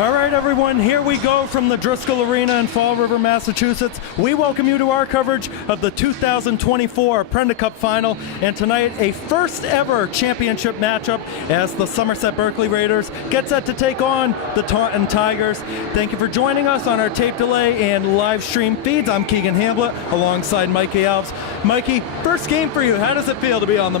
All right, everyone, here we go from the Driscoll Arena in Fall River, Massachusetts. We welcome you to our coverage of the 2024 Prenda Cup Final, and tonight a first ever championship matchup as the Somerset Berkley Raiders get set to take on the Taunton Tigers. Thank you for joining us on our tape delay and live stream feeds. I'm Keegan Hamblett alongside Mikey Alves. Mikey, first game for you. How does it feel to be on the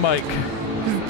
mic?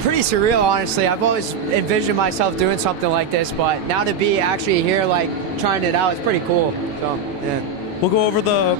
Pretty surreal, honestly. I've always envisioned myself doing something like this, but now to be actually here, like, trying it out, it's pretty cool. So, yeah. We'll go over the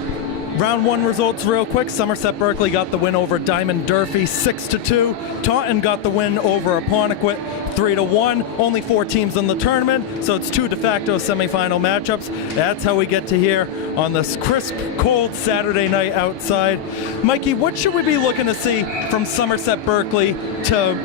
round one results real quick. Somerset Berkley got the win over Diamond Durfee 6-2. Taunton got the win over Apponequet 3-1. Only 4 teams in the tournament, so it's 2 de facto semifinal matchups. That's how we get to here on this crisp, cold Saturday night outside. Mikey, what should we be looking to see from Somerset Berkley to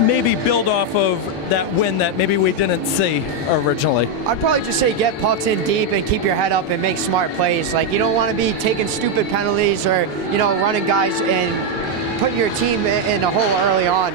maybe build off of that win that maybe we didn't see originally? I'd probably just say get pucks in deep and keep your head up and make smart plays. Like, you don't want to be taking stupid penalties or, you know, running guys and putting your team in a hole early on.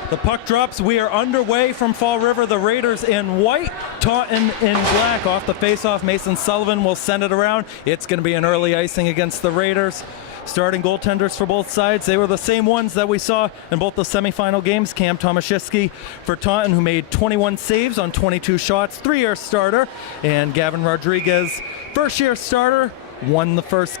The puck drops. We are underway from Fall River. The Raiders in white, Taunton in black. Off the faceoff, Mason Sullivan will send it around. It's going to be an early icing against the Raiders. Starting goaltenders for both sides, they were the same ones that we saw in both the semifinal games. Cam Tomaszewski for Taunton, who made 21 saves on 22 shots, 3-year starter. And Gavin Rodriguez, first-year starter, won the first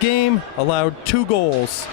game, allowed 2 goals.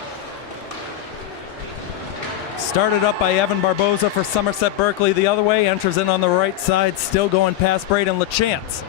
Started up by Evan Barboza for Somerset Berkley the other way, enters in on the right side, still going past Braden LaChance.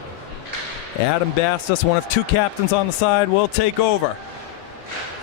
Adam Bastos, one of 2 captains on the side, will take over.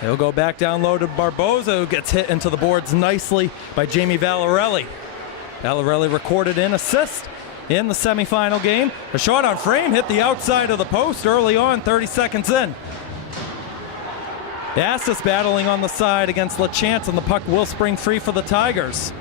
He'll go back down low to Barboza, who gets hit into the boards nicely by Jamie Valarelli. Valarelli recorded an assist in the semifinal game. A shot on frame hit the outside of the post early on, 30 seconds in. Bastos battling on the side against LaChance, and the puck will spring free for the Tigers.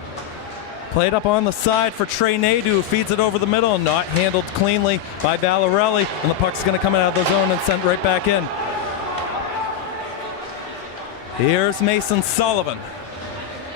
Played up on the side for Trey Nadeau, who feeds it over the middle, not handled cleanly by Valarelli, and the puck's going to come out of the zone and sent right back in. Here's Mason Sullivan.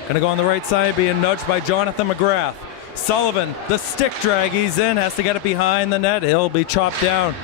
Going to go on the right side, being nudged by Jonathan McGrath. Sullivan, the stick drag, he's in, has to get it behind the net. He'll be chopped down.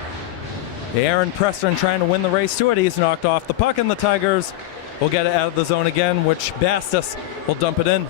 Aaron Preston trying to win the race to it. He's knocked off the puck, and the Tigers will get it out of the zone again, which Bastos will dump it in.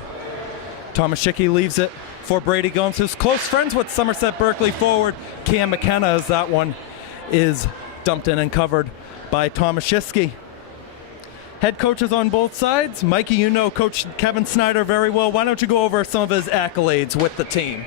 Tomaszewski leaves it for Brady Gomes, who's close friends with Somerset Berkley forward Cam McKenna, as that one is dumped in and covered by Tomaszewski. Head coaches on both sides. Mikey, you know Coach Kevin Snyder very well. Why don't you go over some of his accolades with the team?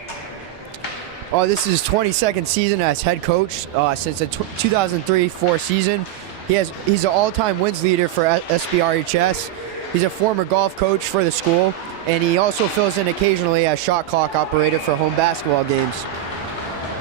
Oh, this is his 22nd season as head coach since the 2003-04 season. He's an all-time wins leader for SBRHS. He's a former golf coach for the school, and he also fills in occasionally as shot clock operator for home basketball games.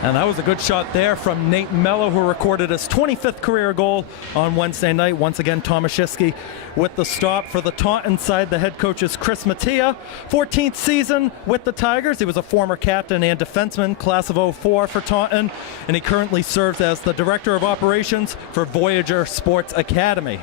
And that was a good shot there from Nate Mello, who recorded his 25th career goal on Wednesday night. Once again, Tomaszewski with the stop. For the Taunton side, the head coach is Chris Mattia. 14th season with the Tigers. He was a former captain and defenseman, class of 04 for Taunton, and he currently serves as the director of operations for Voyager Sports Academy.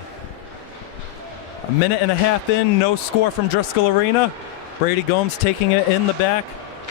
A minute and a half in, no score from Driscoll Arena. Brady Gomes taking it in the back,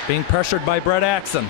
being pressured by Brett Axon.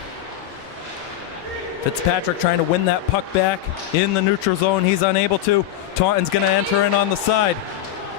Fitzpatrick trying to win that puck back in the neutral zone. He's unable to. Taunton's going to enter in on the side.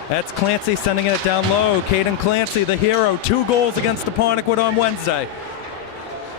That's Clancy sending it down low. Caden Clancy, the hero, 2 goals against Apponequet on Wednesday.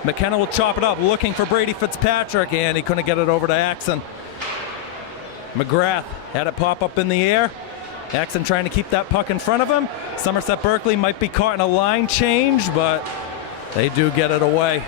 McKenna will chop it up, looking for Brady Fitzpatrick, and he couldn't get it over to Axon. McGrath had it pop up in the air. Axon trying to keep that puck in front of him. Somerset Berkley might be caught in a line change, but they do get it away.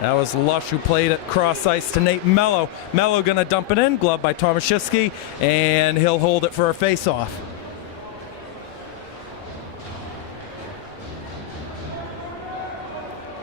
That was Lush, who played it cross ice to Nate Mello. Mello going to dump it in, glove by Tomaszewski, and he'll hold it for a face-off.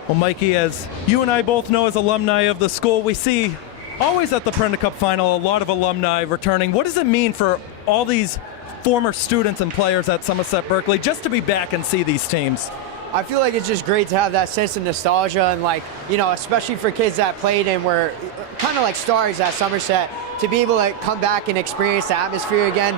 Well, Mikey, as you and I both know as alumni of the school, we see always at the Prenda Cup Final a lot of alumni returning. What does it mean for all these former students and players at Somerset Berkley just to be back and see these teams? I feel like it's just great to have that sense of nostalgia, and, like, you know, especially for kids that played and were kind of like stars at Somerset, to be able to come back and experience the atmosphere again,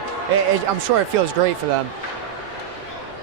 I'm sure it feels great for them.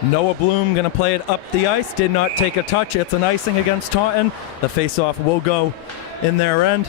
Noah Bloom going to play it up the ice. Did not take a touch. It's an icing against Taunton. The faceoff will go in their end.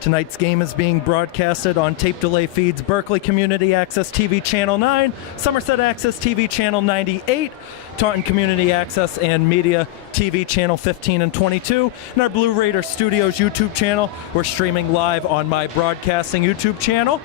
Tonight's game is being broadcasted on tape delay feeds Berkley Community Access TV Channel 9, Somerset Access TV Channel 98, Taunton Community Access and Media TV Channel 15 and 22, and our Blue Raider Studios YouTube channel. We're streaming live on my broadcasting YouTube channel.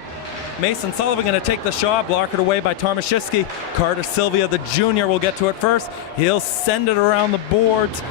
Mason Sullivan going to take the shot, blocked away by Tomaszewski. Carter Sylvia, the junior, will get to it first. He'll send it around the boards.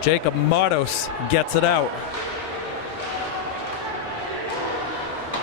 Jacob Matos gets it out.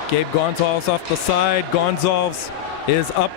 Gabe Gonzalez off the side. Gonzalez is up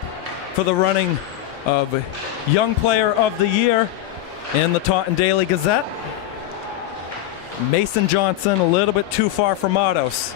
for the running of Young Player of the Year in the Taunton Daily Gazette. Mason Johnson a little bit too far for Matos.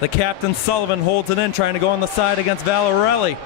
The captain Sullivan holds it in, trying to go on the side against Valarelli.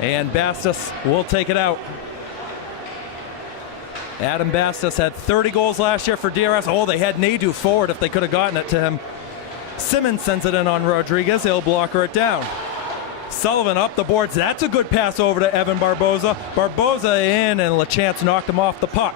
And Bastos will take it out. Adam Bastos had 30 goals last year for DRS. Oh, they had Nadu forward if they could have gotten it to him. Simmons sends it in on Rodriguez. He'll blocker it down. Sullivan up the boards. That's a good pass over to Evan Barboza. Barboza in, and LaChance knocked him off the puck.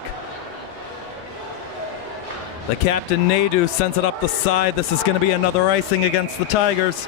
The captain Nadu sends it up the side. This is going to be another icing against the Tigers.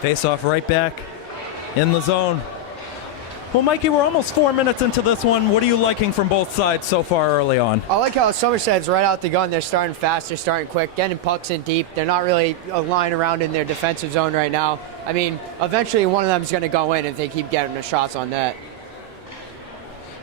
Face off right back in the zone. Well, Mikey, we're almost 4 minutes into this one. What are you liking from both sides so far early on? I like how Somerset's right out the gun. They're starting fast. They're starting quick, getting pucks in deep. They're not really lying around in their defensive zone right now. I mean, eventually one of them is going to go in if they keep getting the shots on net.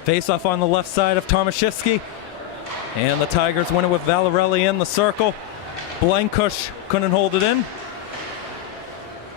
Face off on the left side of Tomaszewski. And the Tigers win it with Valarelli in the circle. Blankush couldn't hold it in.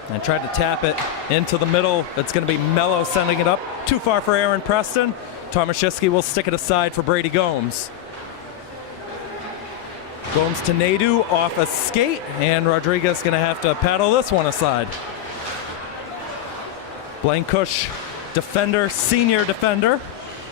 And tried to tap it into the middle. It's going to be Mello sending it up. Too far for Aaron Preston. Tomaszewski will stick it aside for Brady Gomes. Gomes to Nadu off a skate. And Rodriguez going to have to paddle this one aside. Blankush, defender, senior defender.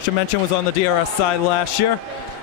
Should mention was on the DRS side last year.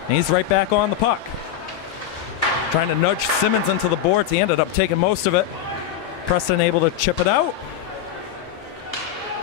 And he's right back on the puck. Trying to nudge Simmons into the boards. He ended up taking most of it. Preston able to chip it out.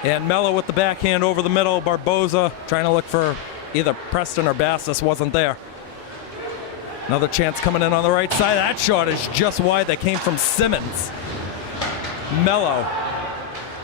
And Mello with the backhand over the middle. Barboza trying to look for either Preston or Bastos, wasn't there. Another chance coming in on the right side. That shot is just wide. That came from Simmons. Mello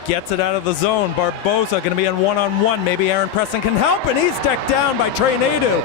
gets it out of the zone. Barboza going to be in one-on-one. Maybe Aaron Preston can help, and he's decked down by Trey Nadu.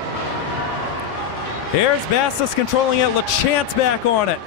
Here's Bastos controlling it. LaChance back on it.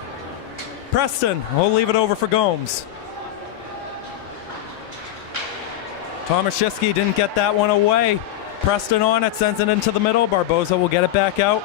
Preston will leave it over for Gomes. Tomaszewski didn't get that one away. Preston on it, sends it into the middle. Barboza will get it back out.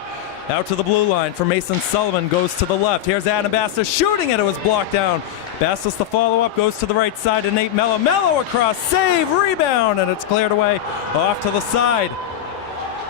Out to the blue line for Mason Sullivan, goes to the left. Here's Adam Bastos shooting it. It was blocked down. Bastos the follow-up, goes to the right side to Nate Mello. Mello across, save, rebound, and it's cleared away off to the side.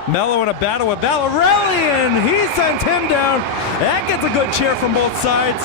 Mello in a battle with Valarelli, and he sends him down. That gets a good cheer from both sides.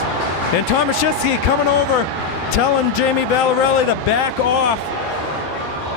And Tomaszewski coming over, telling Jamie Valarelli to back off.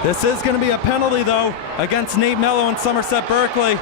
This is going to be a penalty, though, against Nate Mello and Somerset Berkley.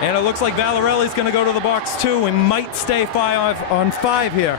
And it looks like Valarelli's going to go to the box, too. We might stay 5-on-5 here.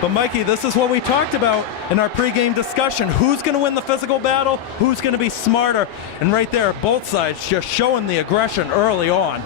But, Mikey, this is what we talked about in our pregame discussion. Who's going to win the physical battle? Who's going to be smarter? And right there, both sides just showing the aggression early on.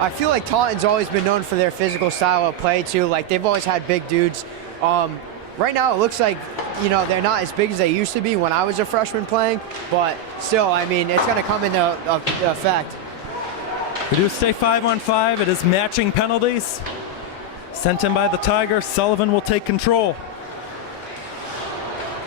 I feel like Taunton's always been known for their physical style of play, too. Like, they've always had big dudes. Right now, it looks like, you know, they're not as big as they used to be when I was a freshman playing. But still, I mean, it's going to come into effect. We do stay 5-on-5. It is matching penalties. Sent in by the Tigers. Sullivan will take control.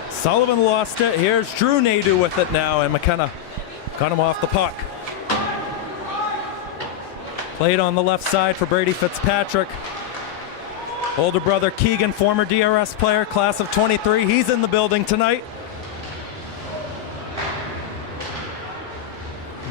Sullivan lost it. Here's Drew Nadu with it now, and McKenna cut him off the puck. Played on the left side for Brady Fitzpatrick. Older brother Keegan, former DRS player, class of 23. He's in the building tonight.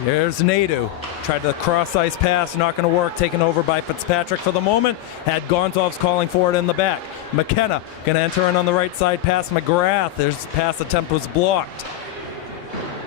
Here's Nadu. Tried the cross-ice pass, not going to work. Taken over by Fitzpatrick for the moment. Had Gonzalez calling for it in the back. McKenna going to enter in on the right side past McGrath. His pass attempt was blocked.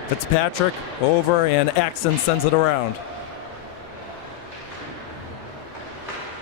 Fitzpatrick over, and Axon sends it around.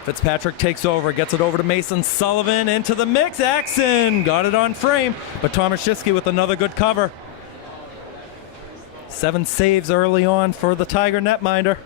Fitzpatrick takes over, gets it over to Mason Sullivan, into the mix. Axon got it on frame, but Tomaszewski with another good cover. 7 saves early on for the Tiger netminder.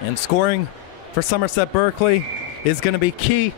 And scoring for Somerset Berkley is going to be key.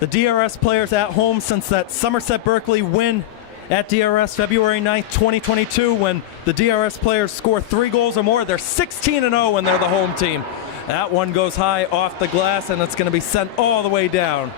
The DRS players at home since that Somerset Berkley win at DRS February 9th, 2022, when the DRS players score 3 goals or more, they're 16-0 when they're the home team. That one goes high off the glass, and it's going to be sent all the way down,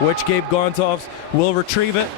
which Gabe Gonzalez will retrieve it.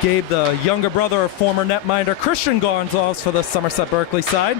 Gabe, the younger brother of former netminder Christian Gonzalez for the Somerset Berkley side.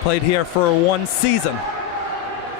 Played here for 1 season.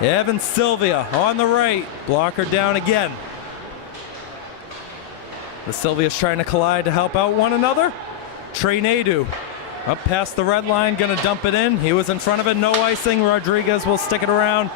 Evan Sylvia on the right, blocker down again. The Sylvia's trying to collide to help out one another. Trey Nadeau up past the red line, gonna dump it in. He was in front of it, no icing. Rodriguez will stick it around.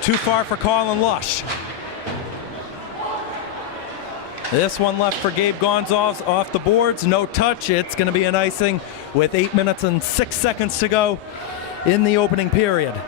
Too far for Colin Lush. This one left for Gabe Gonzalez off the boards, no touch. It's gonna be an icing with 8 minutes and 6 seconds to go in the opening period.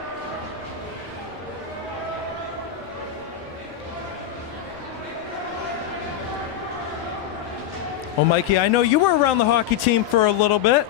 Well, Mikey, I know you were around the hockey team for a little bit.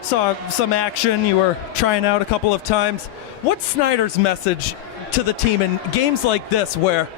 Saw some action. You were trying out a couple of times. What's Snyder's message to the team in games like this where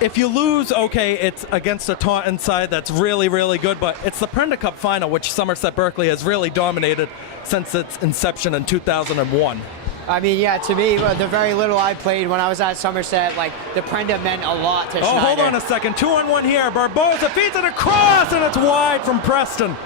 if you lose, okay, it's against a Taunton side that's really, really good, but it's the Prenda Cup final, which Somerset Berkley has really dominated since its inception in 2001. I mean, yeah, to me, the very little I played when I was at Somerset, like, the Prenda meant a lot to Schneider. Oh, hold on a second. 2-on-1 here. Barboza feeds it across, and it's wide from Preston.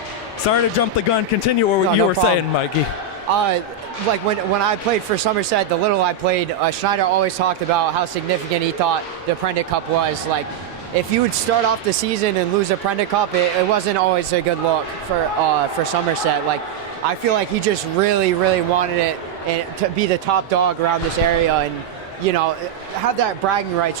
Sorry to jump the gun. Continue what you were saying, Mikey. Like, when I played for Somerset, the little I played, Schneider always talked about how significant he thought the Prenda Cup was. Like, if you would start off the season and lose a Prenda Cup, it wasn't always a good look for Somerset. Like, I feel like he just really, really wanted it and to be the top dog around this area and, you know, have that bragging rights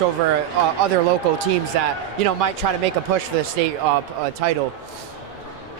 over other local teams that, you know, might try to make a push for the state title.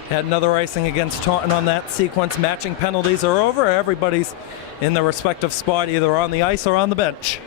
Had another icing against Taunton on that sequence. Matching penalties are over. Everybody's in their respective spot, either on the ice or on the bench.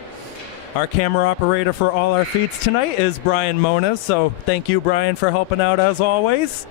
Our camera operator for all our feeds tonight is Brian Moniz, so thank you, Brian, for helping out as always.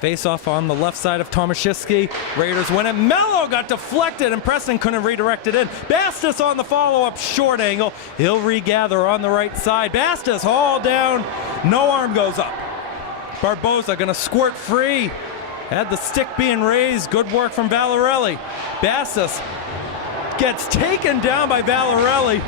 Face-off on the left side of Tomaszewski. Raiders win it. Mello got deflected, and Preston couldn't redirect it in. Bastos on the follow-up short angle. He'll regather on the right side. Bastos hauled down. No arm goes up. Barboza gonna squirt free. Had the stick being raised. Good work from Valarelli. Bastos gets taken down by Valarelli.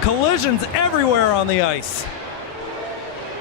Collisions everywhere on the ice.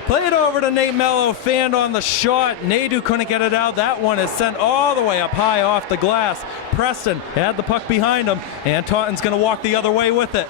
Play it over to Nate Mello, fanned on the shot. Nadeau couldn't get it out. That one is sent all the way up high off the glass. Preston had the puck behind him, and Taunton's going to walk the other way with it.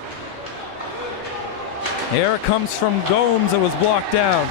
Here it comes from Gomes. It was blocked down.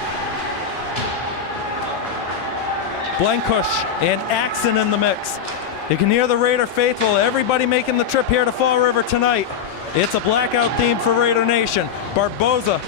Blankush and Axon in the mix. You can hear the Raider faithful. Everybody making the trip here to Fall River tonight. It's a blackout theme for Raider Nation. Barboza,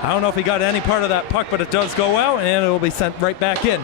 I don't know if he got any part of that puck, but it does go out, and it will be sent right back in.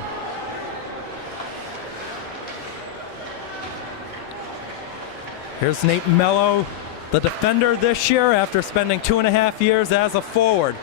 Here's Nate Mello, the defender this year after spending 2.5 years as a forward.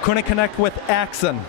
Couldn't connect with Axon.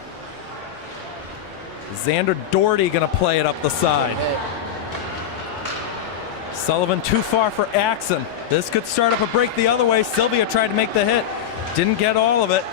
Xander Doherty gonna play it up the side. Sullivan too far for Axon. This could start up a break the other way. Sylvia tried to make the hit. Didn't get all of it.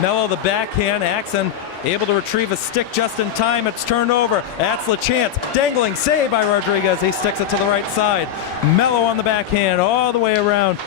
Mello the backhand. Axon able to retrieve a stick just in time. It's turned over. That's LaChance. Dangling save by Rodriguez. He sticks it to the right side. Mello on the backhand all the way around.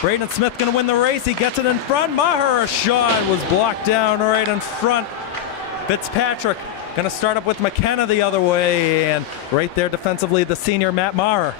Braden Smith going to win the race. He gets it in front. Maher, a shot was blocked down right in front. Fitzpatrick going to start up with McKenna the other way. And right there defensively, the senior Matt Maher.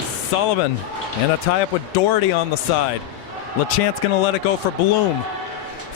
Sullivan and a tie-up with Doherty on the side. LaChance gonna let it go for Bloom.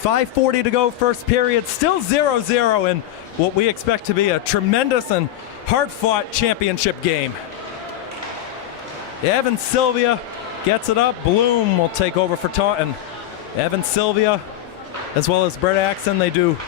5:40 to go, first period. Still 0-0 in what we expect to be a tremendous and hard-fought championship game. Evan Sylvia gets it up. Bloom will take over for Taunton. Evan Sylvia, as well as Brett Axon, they do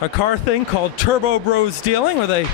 a car thing called Turbo Bros Dealing, where they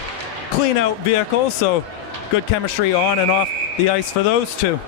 clean out vehicles, so good chemistry on and off the ice for those two.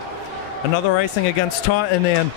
Another icing against Taunton, and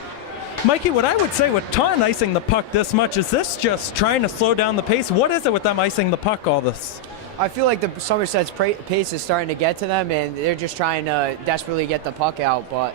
Mikey, what I would say with Taunton icing the puck this much, is this just trying to slow down the pace? What is it with them icing the puck all this? I feel like the Somerset's pace is starting to get to them, and they're just trying to desperately get the puck out, but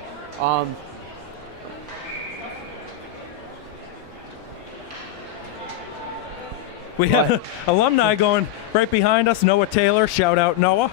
we have alumni going right behind us. Noah Taylor, shout out Noah,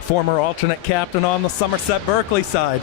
former alternate captain on the Somerset Berkley side.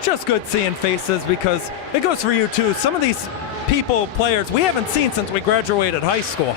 Just good seeing faces, because it goes for you too. Some of these people, players, we haven't seen since we graduated high school.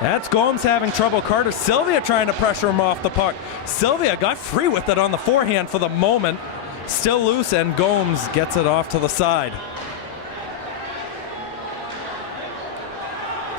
That's Gomes having trouble. Carter Sylvia trying to pressure him off the puck. Sylvia got free with it on the forehand for the moment. Still loose, and Gomes gets it off to the side.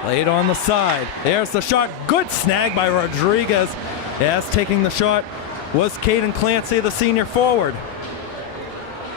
Played on the side. There's the shot. Good snag by Rodriguez. As taking the shot was Caden Clancy, the senior forward.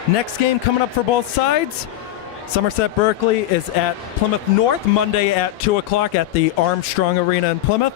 Next game coming up for both sides. Somerset Berkley is at Plymouth North Monday at 2 o'clock at the Armstrong Arena in Plymouth.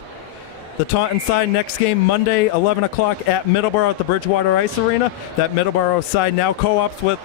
The Taunton side next game Monday 11 o'clock at Middleborough at the Bridgewater Ice Arena. That Middleborough side now co-ops with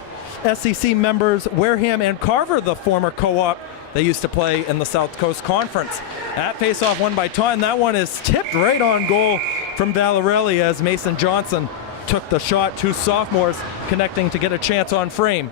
SEC members Wareham and Carver, the former co-op they used to play in the South Coast Conference. That face-off won by Taunton. That one is tipped right on goal from Valarelli as Mason Johnson took the shot. Two sophomores connecting to get a chance on frame.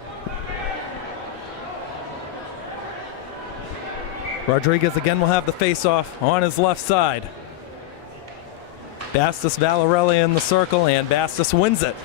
Rodriguez again will have the face-off on his left side. Bastos Valarelli in the circle, and Bastos wins it.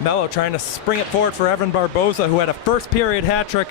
Mello trying to spring it forward for Evan Barboza, who had a first period hat trick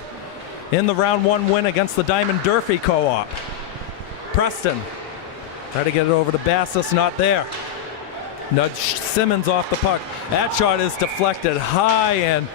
in the round one win against the Diamond Durfee co-op. Preston try to get it over to Bastos, not there. Nudge Simmons off the puck. That shot is deflected high, and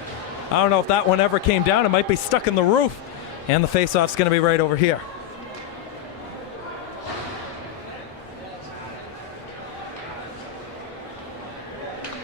I don't know if that one ever came down. It might be stuck in the roof, and the face-off's going to be right over here.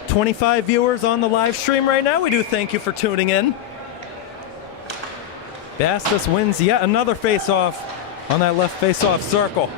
$25 viewers on the live stream right now. We do thank you for tuning in. Bastos wins yet another face-off on that left face-off circle.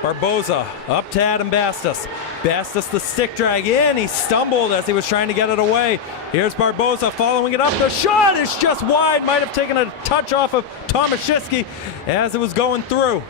Barboza up to Adam Bastos. Bastos the stick drag in. He stumbled as he was trying to get it away. Here's Barboza following it up. The shot is just wide. Might have taken a touch off of Tomaszewski as it was going through.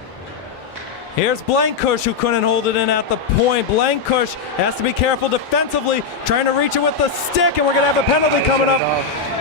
Here's Blankush, who couldn't hold it in at the point. Blankush has to be careful defensively, trying to reach it with the stick, and we're going to have a penalty coming up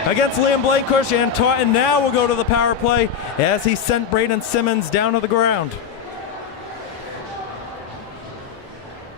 against Liam Blankush, and Taunton now will go to the power play as he sent Braden Simmons down to the ground.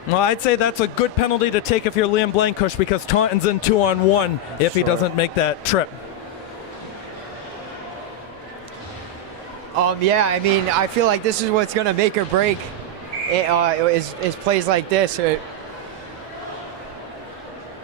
Well, I'd say that's a good penalty to take if you're Liam Blankush, because Taunton's in 2-on-1 if he doesn't make that trip. Yeah, I mean, I feel like this is what's going to make or break is plays like this.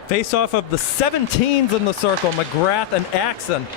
Face-off of the 17s in the circle, McGrath and Axon.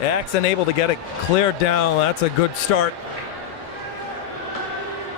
Axon able to get it cleared down. That's a good start.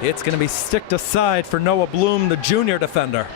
It's going to be sticked aside for Noah Bloom, the junior defender.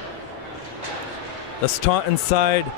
This Taunton side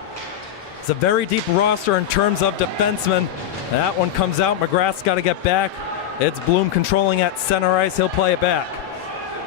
is a very deep roster in terms of defensemen. That one comes out. McGrath's got to get back. It's Bloom controlling at center ice. He'll play it back.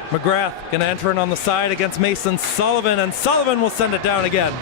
McGrath going to enter in on the side against Mason Sullivan, and Sullivan will send it down again.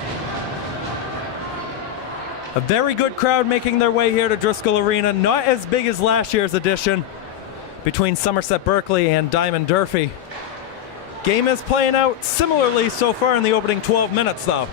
A very good crowd making their way here to Driscoll Arena. Not as big as last year's edition between Somerset Berkley and Diamond Durfee. Game is playing out similarly so far in the opening 12 minutes, though.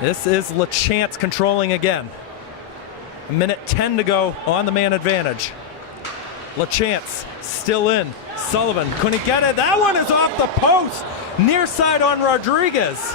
This is LaChance controlling again. A minute 10 to go on the man advantage. LaChance still in. Sullivan couldn't get it. That one is off the post. Near side on Rodriguez.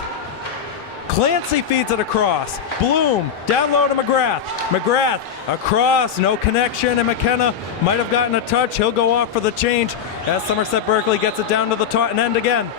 Clancy feeds it across. Bloom down low to McGrath. McGrath across, no connection, and McKenna might have gotten a touch. He'll go off for the change as Somerset Berkley gets it down to the Taunton end again.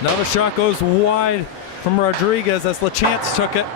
Another shot goes wide from Rodriguez as LaChance took it.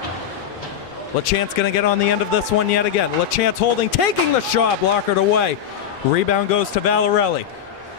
LaChance going to get on the end of this one yet again. LaChance holding, taking the shot, blockered away. Rebound goes to Valarelli.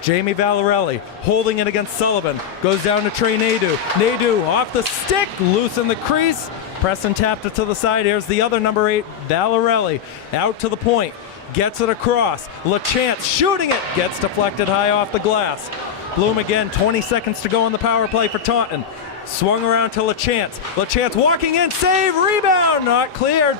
Jamie Valarelli holding it against Sullivan. Goes down to Trey Nadeau. Nadeau off the stick, loose in the crease. Preston tapped it to the side. Here's the other number 8, Valarelli, out to the point. Gets it across. LaChance shooting it. Gets deflected high off the glass. Bloom again, 20 seconds to go on the power play for Taunton. Swung around to LaChance. LaChance walking in, save, rebound, not cleared.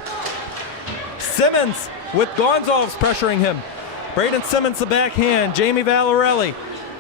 Simmons with Gonzalez pressuring him. Braden Simmons the backhand. Jamie Valarelli.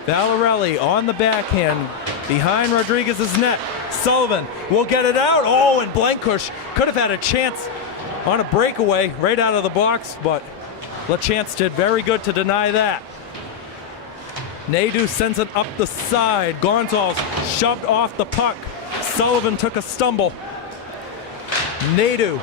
Valarelli on the backhand behind Rodriguez's net. Sullivan will get it out. Oh, and Blankush could have had a chance on a breakaway right out of the box, but LaChance did very good to deny that. Nadeau sends it up the side. Gonzalez shoved off the puck. Sullivan took a stumble. Nadeau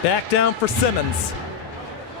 back down for Simmons.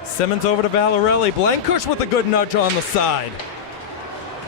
Simmons over to Valarelli. Blankush with a good nudge on the side.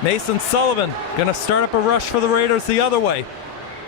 Mason Sullivan gonna start up a rush for the Raiders the other way.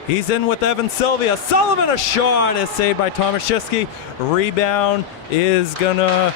He's in with Evan Sylvia. Sullivan, a shot is saved by Tomaszewski. Rebound is gonna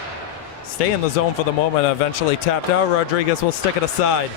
stay in the zone for the moment, eventually tapped out. Rodriguez will stick it aside.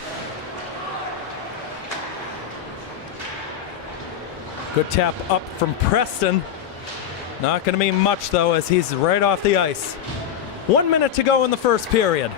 Good tap up from Preston. Not going to mean much though, as he's right off the ice. 1 minute to go in the first period.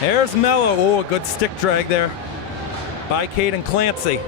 There's Mello. Oh, a good stick drag there by Caden Clancy.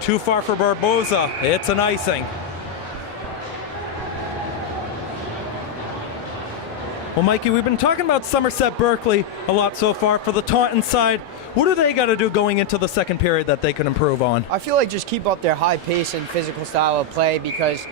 Too far for Barboza. It's an icing. Well, Mikey, we've been talking about Somerset Berkley a lot so far. For the Taunton side, what do they got to do going into the second period that they can improve on? I feel like just keep up their high pace and physical style of play, because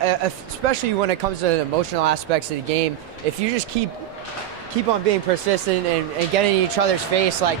especially when it comes to the emotional aspects of the game, if you just keep on being persistent and getting in each other's face, like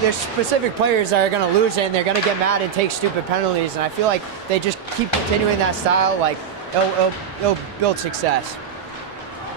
there's specific players that are going to lose it and they're going to get mad and take stupid penalties, and I feel like they just keep continuing that style, like it'll build success.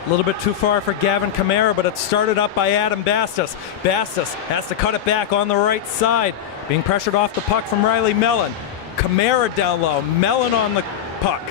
A little bit too far for Gavin Kamara, but it's started up by Adam Bastos. Bastos has to cut it back on the right side. Being pressured off the puck from Riley Mellon. Kamara down low. Mellon on the puck.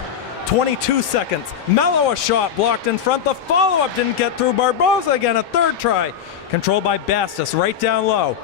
22 seconds. Mello a shot blocked in front. The follow-up didn't get through. Barboza again, a third try. Controlled by Bastos, right down low.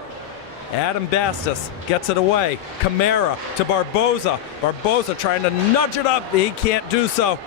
Adam Bastos gets it away. Kamara to Barboza. Barboza trying to nudge it up. He can't do so.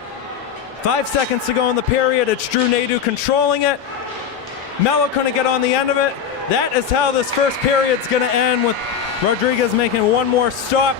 5 seconds to go in the period. It's Drew Nadeau controlling it. Mello couldn't get on the end of it. That is how this first period's going to end, with Rodriguez making one more stop.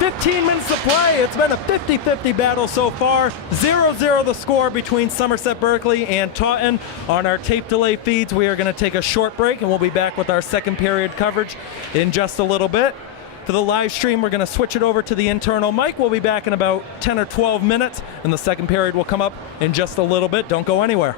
15 minutes to play. It's been a 50-50 battle so far. 0-0 the score between Somerset Berkley and Taunton. On our tape delay feeds, we are going to take a short break, and we'll be back with our second period coverage in just a little bit. For the live stream, we're going to switch it over to the internal mic. We'll be back in about 10 or 12 minutes, and the second period will come up in just a little bit. Don't go anywhere.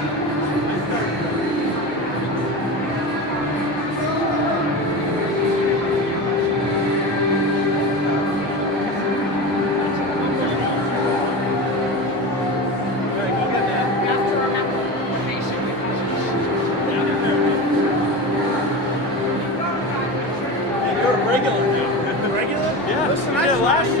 You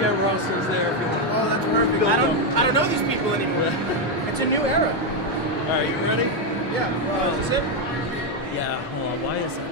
got rosters there if you want. Oh, that's perfect. I don't know these people anymore. It's a new era. All right, you ready? Yeah. Is this it? Yeah. Hold on. Why is that?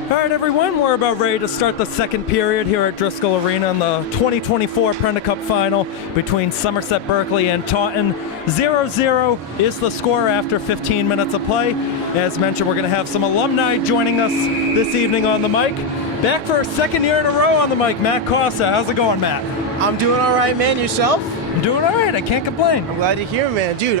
All right, everyone, we're about ready to start the second period here at Driscoll Arena in the 2024 Prenda Cup final between Somerset Berkley and Taunton. 0-0 is the score after 15 minutes of play. As mentioned, we're going to have some alumni joining us this evening on the mic. Back for a second year in a row on the mic, Matt Costa. How's it going, Matt? I'm doing all right, man. Yourself? I'm doing all right. I can't complain. I'm glad to hear, man. Dude,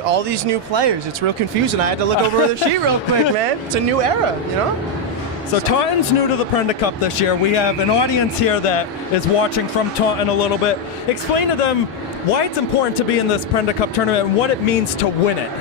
all these new players, it's real confusing. I had to look over the sheet real quick, man. It's a new era, you know? So Taunton's new to the Prenda Cup this year. We have an audience here that is watching from Taunton a little bit. Explain to them why it's important to be in this Prenda Cup tournament and what it means to win it.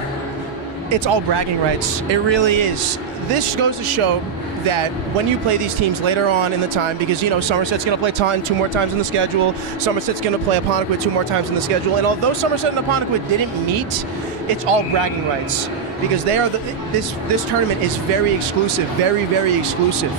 It's all bragging rights. It really is. This goes to show that when you play these teams later on in the time, because, you know, Somerset's going to play Taunton 2 more times in the schedule, Somerset's going to play Apponequet 2 more times in the schedule, and although Somerset and Apponequet didn't meet, it's all bragging rights. Because they are this tournament is very exclusive, very, very exclusive.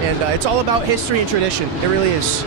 And it's all about history and tradition. It really is.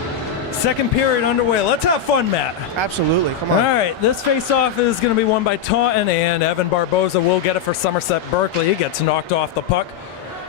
Second period underway. Let's have fun, Matt. Absolutely. Come on. All right. This face-off is going to be won by Taunton, and Evan Barboza will get it for Somerset Berkley. He gets knocked off the puck.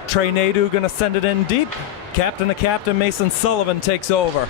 Trey Nadeau going to send it in deep. Captain to captain, Mason Sullivan takes over.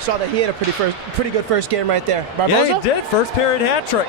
Saw that he had a pretty good first game right there. Barboza? Yeah, he did. First period hat trick.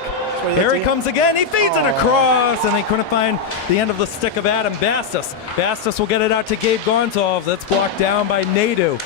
Here he comes again. He feeds it across, and he couldn't find the end of the stick of Adam Bastos. Bastos will get it out to Gabe Gonsalves. That's blocked down by Nadeau.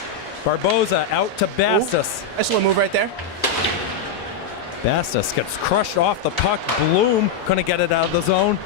Barboza out to Bastos. Nice little move right there. Bastos gets crushed off the puck. Bloom couldn't get it out of the zone.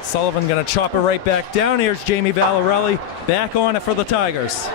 Sullivan going to chop it right back down. Here's Jamie Valarelli back on it for the Tigers.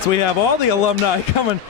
So we have all the alumni coming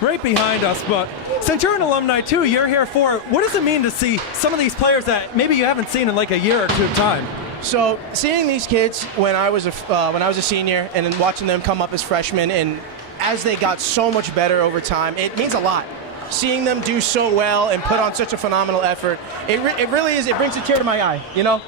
right behind us, but since you're an alumni too, you're here for, what does it mean to see some of these players that maybe you haven't seen in like a year or two time? So seeing these kids when I was a senior and then watching them come up as freshmen, and as they got so much better over time, it means a lot. Seeing them do so well and put on such a phenomenal effort, it really is, it brings a tear to my eye, you know?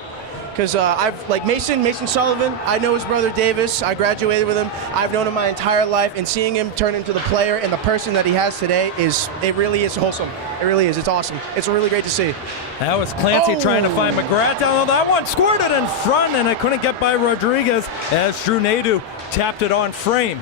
Because I've, like Mason Sullivan, I know his brother Davis, I graduated with him, I've known him my entire life, and seeing him turn into the player and the person that he has today it really is wholesome. It really is, it's awesome. It's really great to see. That was Clancy trying to find McGrath down on that one, scored it in front, and it couldn't get by Rodriguez as Drew Nadeau tapped it on frame.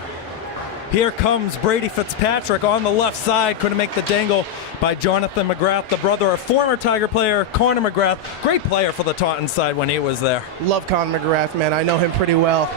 Here comes Brady Fitzpatrick on the left side, couldn't make the dangle by Jonathan McGrath, the brother of former Tiger player Connor McGrath. Great player for the Taunton side when he was there. Love Connor McGrath, man. I know him pretty well.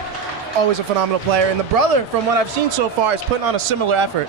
Always a phenomenal player. And the brother, from what I've seen so far, is putting on a similar effort.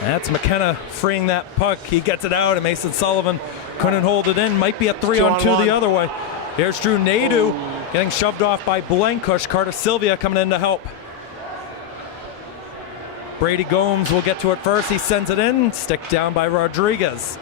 That's McKenna freeing that puck. He gets it out, and Mason Sullivan couldn't hold it in. Might be a 3-on-2 the other way. Here's Drew Nadeau getting shoved off by Blankush. Carter Sylvia coming in to help. Brady Gomes will get to it first. He sends it in. Stick down by Rodriguez.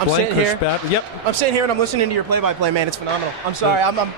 I'm sitting here. Yep. I'm sitting here and I'm listening to your play-by-play, man. It's phenomenal. I'm sorry. I'm you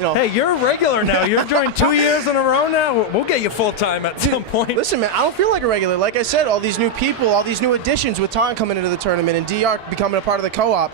know. Hey, you're a regular now. You've joined 2 years in a row now. We'll get you full-time at some point. Listen, man, I don't feel like a regular. Like I said, all these new people, all these new additions with Taunton coming into the tournament and DR becoming a part of the co-op.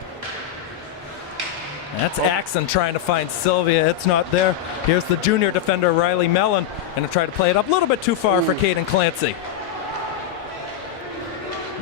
That's Axon trying to find Sylvia. It's not there. Here's the junior defender, Riley Mellon. Going to try to play it up a little bit too far for Caden Clancy.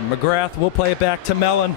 McGrath will play it back to Mellon.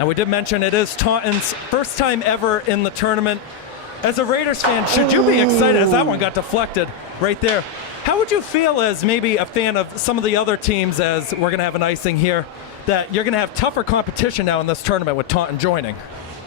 And we did mention it is Taunton's first time ever in the tournament. As a Raiders fan, should you be excited as that one got deflected right there? How would you feel as maybe a fan of some of the other teams, as we're going to have an icing here, that you're going to have tougher competition now in this tournament with Taunton joining?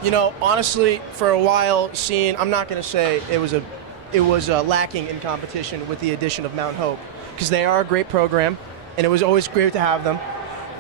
You know, honestly, for a while, I'm not going to say it was lacking in competition with the addition of Mount Hope, because they are a great program, and it was always great to have them.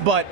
But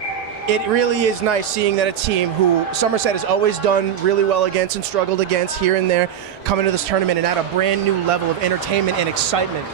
it really is nice seeing that a team who Somerset has always done really well against and struggled against here and there come into this tournament and add a brand new level of entertainment and excitement.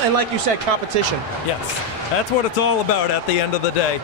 And like you said, competition. Yes, that's what it's all about at the end of the day.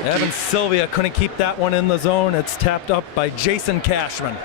Evan Sylvia couldn't keep that one in the zone. It's tapped up by Jason Cashman.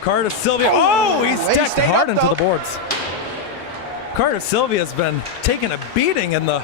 Carter Sylvia. Oh, he's stacked hard into the boards. Carter Sylvia's been taking a beating in the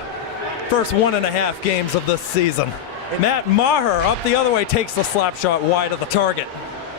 first 1.5 games of this season. Matt Maher up the other way takes the slap shot wide of the target.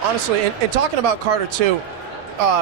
Honestly, and talking about Carter too,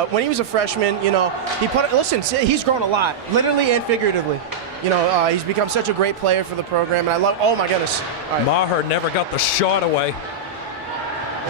when he was a freshman, you know, he's grown a lot, literally and figuratively. You know, he's become such a great player for the program, and I love, oh my goodness. All right. Maher never got the shot away.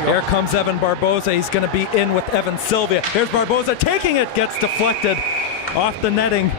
Here comes Evan Barboza. He's going to be in with Evan Sylvia. Here's Barboza taking it, gets deflected off the netting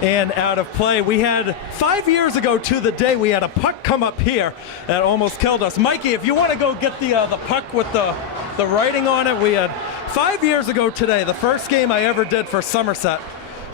and out of play. We had 5 years ago to the day, we had a puck come up here that almost killed us. Mikey, if you want to go get the puck with the writing on it, we had 5 years ago today, the first game I ever did for Somerset.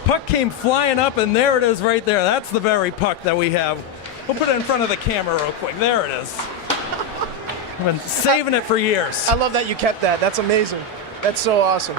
Puck came flying up, and there it is right there. That's the very puck that we have. We'll put it in front of the camera real quick. There it is. I've been saving it for years. I love that you kept that. That's amazing. That's so awesome.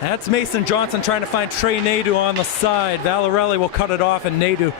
That's Mason Johnson trying to find Trey Nadeau on the side. Valarelli will cut it off, and Nadeau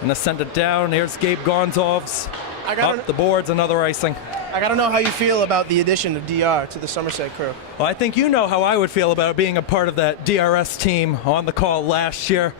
gonna send it down. Here's Gabe Gonzalves. Up the boards, another icing. I gotta know how you feel about the addition of DR to the Somerset crew. Well, I think you know how I would feel about being a part of that DRS team on the call last year.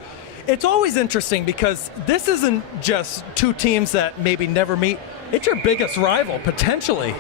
It's always interesting because this isn't just two teams that maybe never meet. It's your biggest rival, potentially.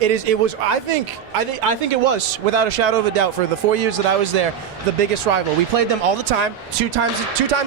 I think it was, without a shadow of a doubt, for the 4 years that I was there, the biggest rival. We played them all the time, two times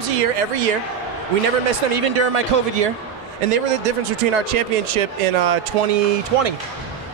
a year, every year. We never missed them, even during my COVID year. And they were the difference between our championship in 2020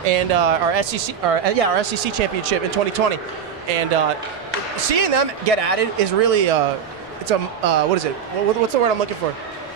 and our SEC championship in 2020. And seeing them get added is really, what is it? What's the word I'm looking for?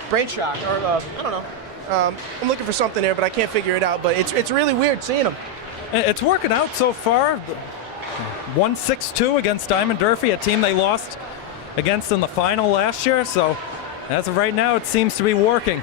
Brain shock, or I don't know. I'm looking for something there, but I can't figure it out. But it's really weird seeing them. It's working out so far. 1-6-2 against Diamond Durfee, a team they lost against in the final last year. So as of right now, it seems to be working.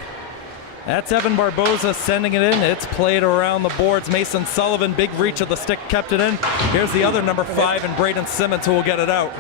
That's Evan Barboza sending it in. It's played around the boards. Mason Sullivan, big reach of the stick, kept it in. Here's the other number 5, and Braden Simmons, who will get it out.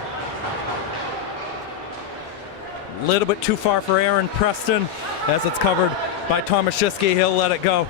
A little bit too far for Aaron Preston, as it's covered by Tomaszewski. He'll let it go.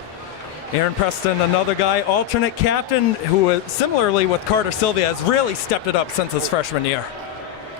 Aaron Preston, another guy, alternate captain, who similarly with Carter Sylvia has really stepped it up since his freshman year.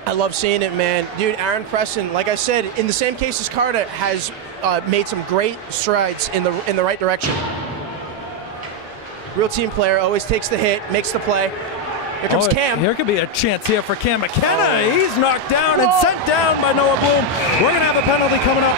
I love seeing it, man. Dude, Aaron Preston, like I said, in the same case as Carter, has made some great strides in the right direction. Real team player, always takes the hit, makes the play. Here comes Cam. Here could be a chance here for Cam McKenna. He's knocked down and sent down by Noah Bloom. We're going to have a penalty coming up.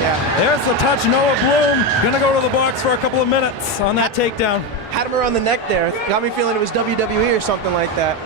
Yeah. There's the touch. Noah Bloom going to go to the box for a couple of minutes on that takedown. Had him around the neck there. Got me feeling it was WWE or something like that.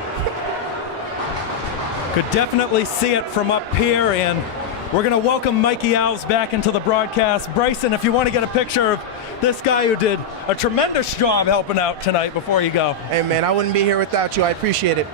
Could definitely see it from up here, and we're going to welcome Mikey Alves back into the broadcast. Bryson, if you want to get a picture of this guy who did a tremendous job helping out tonight before you go. Hey, man, I wouldn't be here without you. I appreciate it.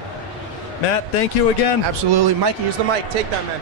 Matt, thank you again. Absolutely. Mikey, use the mic. Take that, man.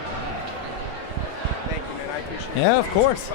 Thank you, man. I appreciate it. Yeah, of course.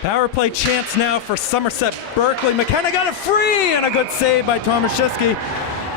Power play chance now for Somerset Berkley. McKenna got it free, and a good save by Tomaszewski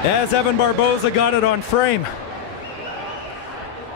as Evan Barboza got it on frame.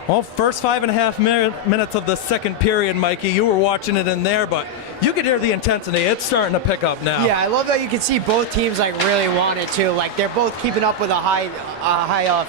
Well, first 5.5 minutes of the second period, Mikey, you were watching it in there, but you could hear the intensity. It's starting to pick up now. Yeah, I love that you can see both teams like really want it too. Like they're both keeping up with a high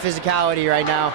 physicality right now.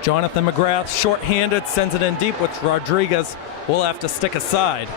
Jonathan McGrath, short-handed, sends it in deep, which Rodriguez will have to stick aside.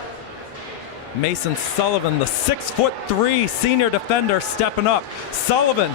Mason Sullivan, the 6'3" senior defender, stepping up. Sullivan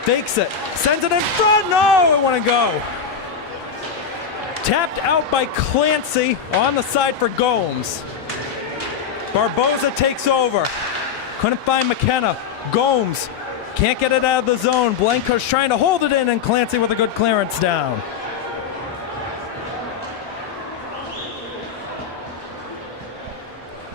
fakes it, sends it in front. No, it wouldn't go. Tapped out by Clancy on the side for Gomes. Barboza takes over. Couldn't find McKenna. Gomes can't get it out of the zone. Blanco's trying to hold it in, and Clancy with a good clearance down.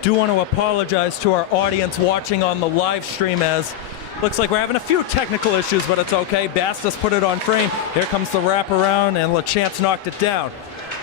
Do want to apologize to our audience watching on the live stream, as looks like we're having a few technical issues, but it's okay. Bastos put it on frame. Here comes the wraparound, and LaChance knocked it down.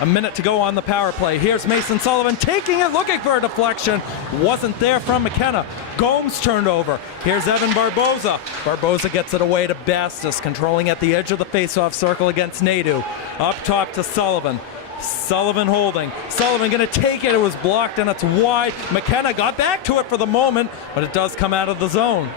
A minute to go on the power play. Here's Mason Sullivan taking it, looking for a deflection. Wasn't there from McKenna. Gomes turned over. Here's Evan Barboza. Barboza gets it away to Bastos, controlling at the edge of the face-off circle against Nadeau. Up top to Sullivan. Sullivan holding. Sullivan going to take it. It was blocked, and it's wide. McKenna got back to it for the moment, but it does come out of the zone.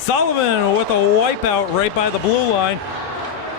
Sullivan with a wipeout right by the blue line.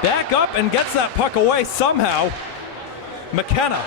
Back up and gets that puck away somehow. McKenna.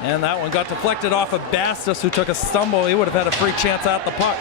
And that one got deflected off of Bastos, who took a stumble. He would have had a free chance at the puck.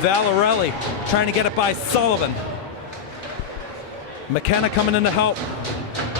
Valarelli trying to get it by Sullivan. McKenna coming in to help.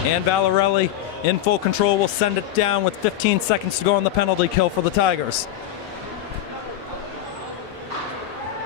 And Valarelli in full control will send it down with 15 seconds to go on the penalty kill for the Tigers.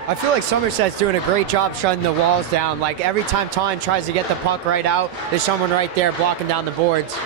I feel like Somerset's doing a great job shutting the walls down. Like every time Taunton tries to get the puck right out, there's someone right there blocking down the boards.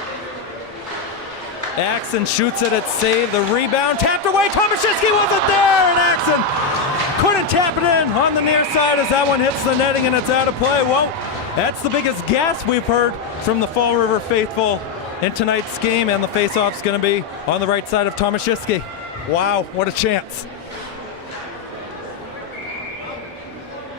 Axon shoots it, it's saved. The rebound tapped away. Tomaszewski wasn't there, and Axon couldn't tap it in on the near side as that one hits the netting and it's out of play. Well, that's the biggest gasp we've heard from the Fall River faithful in tonight's game, and the faceoff's going to be on the right side of Tomaszewski. Wow, what a chance.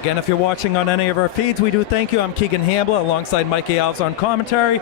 Again, if you're watching on any of our feeds, we do thank you. I'm Keegan Hamblett alongside Mikey Alves on commentary.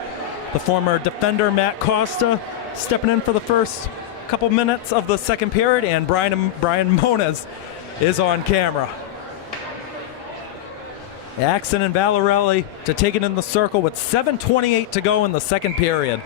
The former defender, Matt Costa, stepping in for the first couple minutes of the second period, and Brian Moniz is on camera. Axon and Valarelli to take it in the circle with 7:28 to go in the second period.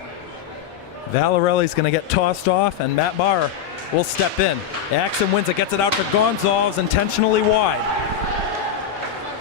Valarelli's going to get tossed off, and Matt Barr will step in. Axon wins it, gets it out to Gonzalez, intentionally wide.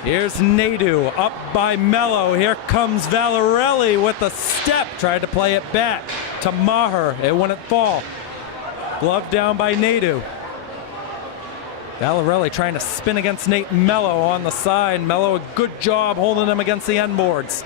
Here's Nadu up by Mello. Here comes Valarelli with a step. Tried to play it back to Maher. It wouldn't fall. Glove down by Nadu. Valarelli trying to spin against Nate Mello on the side. Mello, a good job holding him against the end boards.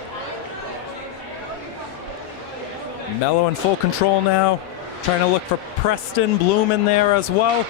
Mello in full control now. Trying to look for Preston Bloom in there as well.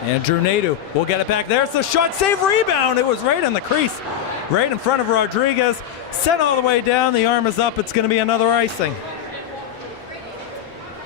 And Drew Nadu will get it back. There's the shot, save, rebound. It was right in the crease, right in front of Rodriguez. Sent all the way down, the arm is up. It's going to be another icing.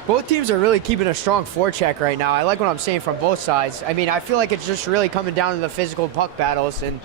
Both teams are really keeping a strong forecheck right now. I like what I'm seeing from both sides. I mean, I feel like it's just really coming down to the physical puck battles. And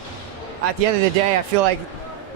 at the end of the day, I feel like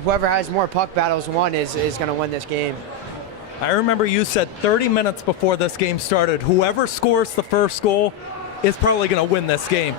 whoever has more puck battles won is going to win this game. I remember you said 30 minutes before this game started, whoever scores the first goal is probably going to win this game.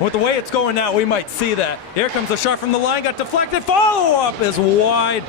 With the way it's going now, we might see that. Here comes the shot from the line, got deflected. Follow-up is wide.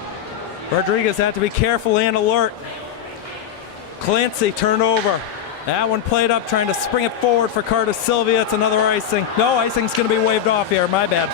Rodriguez had to be careful and alert. Clancy turned over. That one played up, trying to spring it forward for Carter Sylvia. It's another icing. No, icing's going to be waved off here. My bad.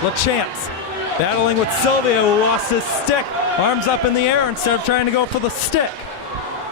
LaChance battling with Sylvia, who lost his stick. Arms up in the air instead of trying to go for the stick.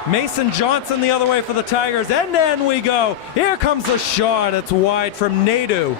Mason Johnson the other way for the Tigers, and then we go. Here comes the shot. It's wide from Nadu.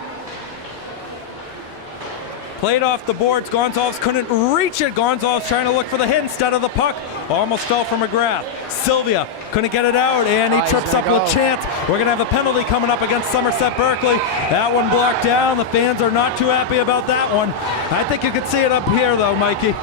Played off the boards. Gonzalez couldn't reach it. Gonzalez trying to look for the hit instead of the puck. Almost fell for McGrath. Sylvia couldn't get it out, and he trips up LaChance. We're going to have a penalty coming up against Somerset Berkley. That one blocked down. The fans are not too happy about that one. I think you could see it up here, though, Mikey.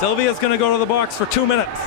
Sylvia's going to go to the box for 2 minutes.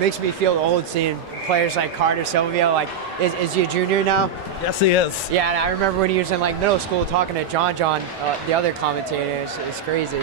Makes me feel old seeing players like Carter Sylvia. Like, is he a junior now? Yes, he is. Yeah, and I remember when he was in like middle school talking to John, the other commentator. It's crazy.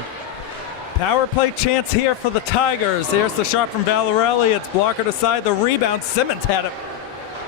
Power play chance here for the Tigers. Here's the shot from Valarelli. It's blockered aside. The rebound. Simmons had it.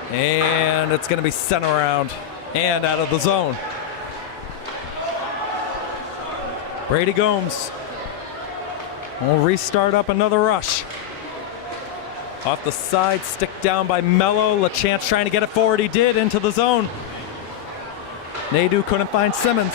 And it's going to be sent around and out of the zone. Brady Gomes will restart up another rush. Off the side, stick down by Mello. LaChance trying to get it forward. He did, into the zone. Nadu couldn't find Simmons.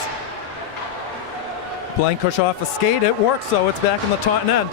Blankush off a skate. It works, though. It's back in the Taunton end.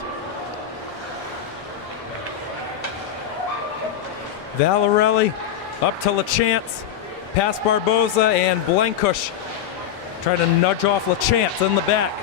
Valarelli up to LaChance. Pass Barboza, and Blankush trying to nudge off LaChance in the back.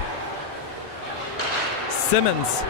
Simmons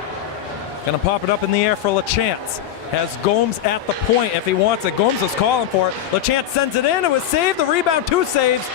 gonna pop it up in the air for LaChance. Has Gomes at the point if he wants it. Gomes was calling for it. LaChance sends it in. It was saved. The rebound, 2 saves.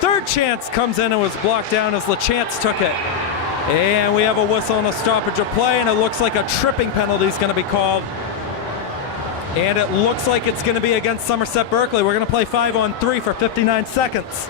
Third chance comes in and was blocked down as LaChance took it. And we have a whistle and a stoppage of play, and it looks like a tripping penalty is going to be called And it looks like it's going to be against Somerset Berkley. We're going to play 5-on-3 for 59 seconds.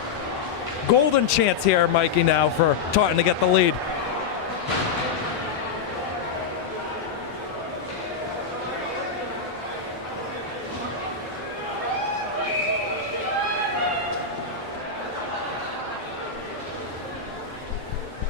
Golden chance here, Mikey, now for Taunton to get the lead.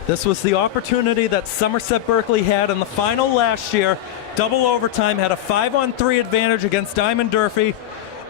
This was the opportunity that Somerset Berkley had in the final last year. Double overtime, had a 5-on-3 advantage against Diamond Durfee.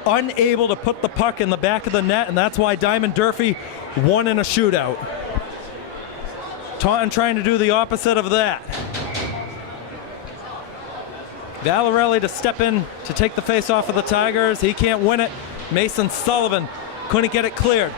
Unable to put the puck in the back of the net, and that's why Diamond Durfee won in a shootout. Taunton trying to do the opposite of that. Valarelli to step in to take the face off of the Tigers. He can't win it. Mason Sullivan couldn't get it cleared.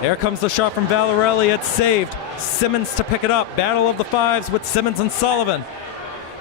There comes the shot from Valarelli. It's saved. Simmons to pick it up. Battle of the fives with Simmons and Sullivan.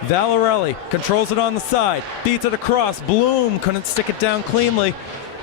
Valarelli controls it on the side. Beats it across. Bloom couldn't stick it down cleanly.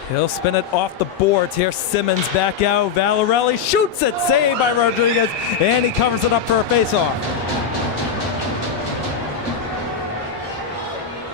He'll spin it off the boards. Here's Simmons back out. Valarelli shoots it. Saved by Rodriguez. And he covers it up for a face-off.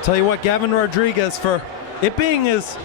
Tell you what, Gavin Rodriguez, for it being his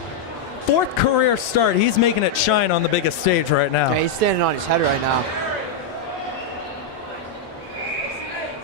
4th career start, he's making it shine on the biggest stage right now. Yeah, he's standing on his head right now.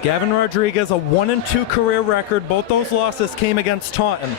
Gavin Rodriguez, a 1-2 career record. Both those losses came against Taunton.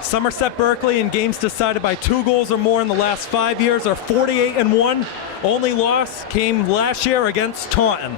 Somerset Berkley in games decided by 2 goals or more in the last 5 years are 48-1. Only loss came last year against Taunton.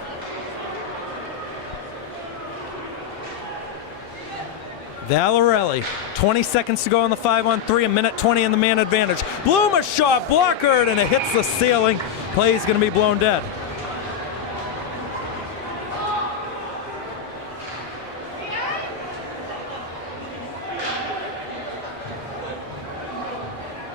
Valarelli, 20 seconds to go on the 5-on-3, a minute 20 in the man advantage. Bloom a shot, blockered, and it hits the ceiling. Play's gonna be blown dead.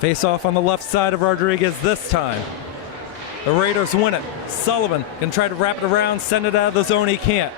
Face off on the left side of Rodriguez this time. The Raiders win it. Sullivan can try to wrap it around, send it out of the zone, he can't.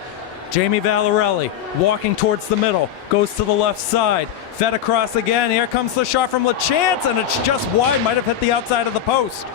Jamie Valarelli walking towards the middle, goes to the left side, fed across again. Here comes the shot from LaChance, and it's just wide, might have hit the outside of the post.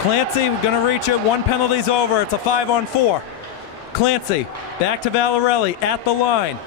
Clancy gonna reach it, 1 penalty's over, it's a 5-on-4. Clancy back to Valarelli at the line.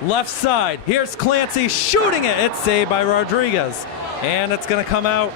Left side, here's Clancy shooting it. It's saved by Rodriguez. And it's gonna come out.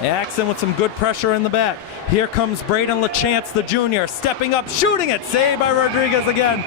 Axon with some good pressure in the back. Here comes Braden LaChance, the junior, stepping up, shooting it. Saved by Rodriguez again.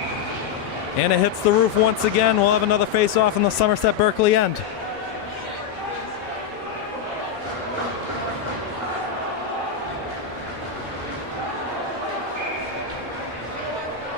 And it hits the roof once again. We'll have another face-off in the Somerset Berkley end.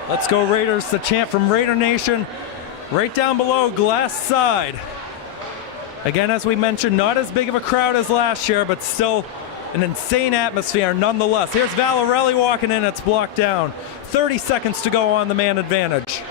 Let's go Raiders, the chant from Raider Nation. Right down below, glass side. Again, as we mentioned, not as big of a crowd as last year, but still an insane atmosphere nonetheless. Here's Valarelli walking in, it's blocked down. 30 seconds to go on the man advantage.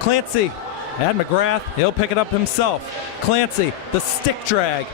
Clancy at McGrath, he'll pick it up himself. Clancy, the stick drag.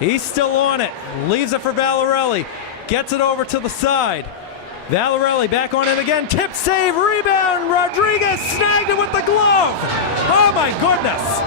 He's still on it, leaves it for Valarelli. Gets it over to the side. Valarelli back on it again, tip save, rebound, Rodriguez snagged it with the glove. Oh my goodness.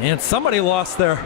And somebody lost their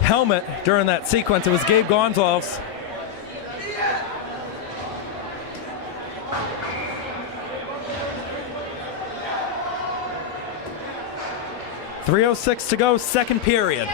helmet during that sequence. It was Gabe Gonzalez. .306 to go, second period.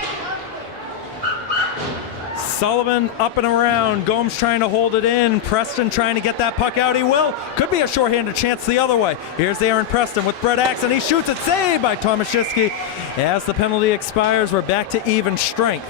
Sullivan up and around. Gomes trying to hold it in. Preston trying to get that puck out. He will. Could be a shorthanded chance the other way. Here's Aaron Preston with Brett Axon. He shoots it. Saved by Tomaszewski. As the penalty expires, we're back to even strength.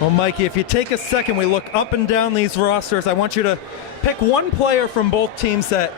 Well, Mikey, if you take a second, we look up and down these rosters. I want you to pick one player from both teams that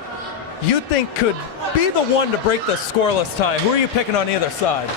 you think could be the one to break the scoreless tie. Who are you picking on either side?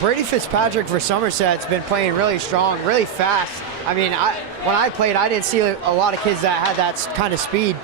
Brady Fitzpatrick for Somerset's been playing really strong, really fast. I mean, when I played, I didn't see a lot of kids that had that kind of speed.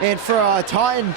And for Taunton,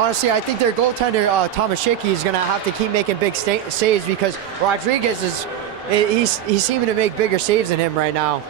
Honestly, I think their goaltender, Tomaszewski, is going to have to keep making big saves because Rodriguez he's seeming to make bigger saves than him right now.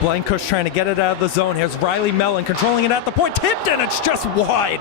Blankush trying to get it out of the zone. Here's Riley Mellon controlling it at the point. Tipped and it's just wide.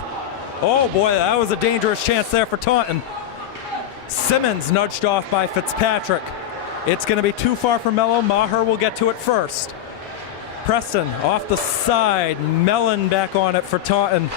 Oh boy, that was a dangerous chance there for Taunton. Simmons nudged off by Fitzpatrick. It's going to be too far for Mello. Maher will get to it first. Preston off the side. Mellon back on it for Taunton.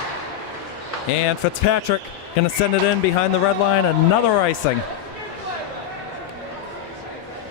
And Fitzpatrick going to send it in behind the red line. Another icing.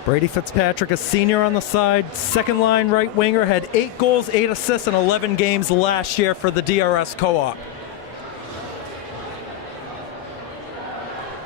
Brady Fitzpatrick, a senior on the side, second line right winger, had 8 goals, 8 assists in 11 games last year for the DRS co-op.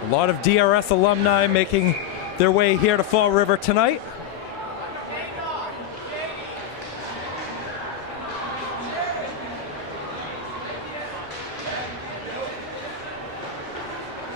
A lot of DRS alumni making their way here to Fall River tonight.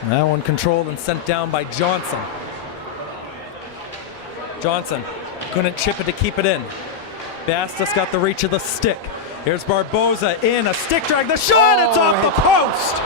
That one controlled and sent down by Johnson. Johnson couldn't chip it to keep it in. Bastos got the reach of the stick. Here's Barboza in a stick drag. The shot, it's off the post.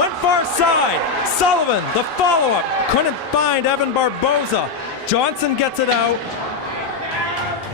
Went far side. Sullivan, the follow-up. Couldn't find Evan Barboza. Johnson gets it out.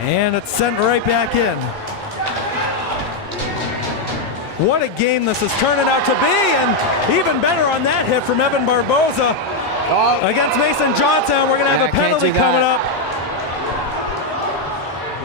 And it's sent right back in. What a game this is turning out to be. And even better on that hit from Evan Barboza. Against Mason Johnson. We're going to have a penalty coming up.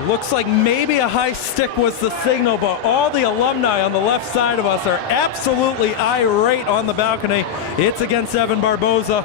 Looks like maybe a high stick was the signal, but all the alumni on the left side of us are absolutely irate on the balcony. It's against Evan Barboza.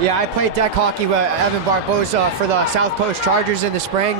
Yeah, I played deck hockey with Evan Barboza for the South Coast Chargers in the spring,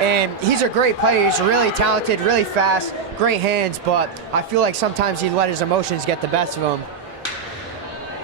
and he's a great player. He's really talented, really fast, great hands, but I feel like sometimes he let his emotions get the best of him.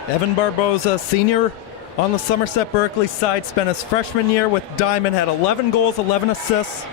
Evan Barboza, senior on the Somerset Berkley side, spent his freshman year with Diamond, had 11 goals, 11 assists.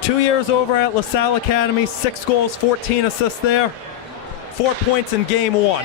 2 years over at LaSalle Academy, 6 goals, 14 assists there. 4 points in game 1.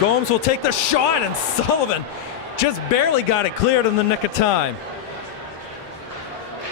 Gomes will take the shot, and Sullivan just barely got it cleared in the nick of time.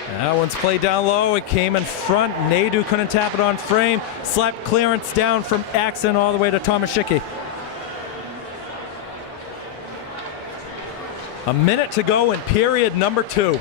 That one's played down low. It came in front. Nadu couldn't tap it on frame. Slapped clearance down from Axon all the way to Tomaszewski. A minute to go in period number 2.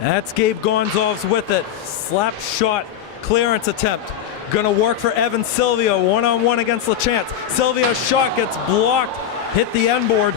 That's Gabe Gonzalez with it. Slap shot, clearance attempt. Gonna work for Evan Silvio, one-on-one against LaChance. Silvio's shot gets blocked, hit the end board.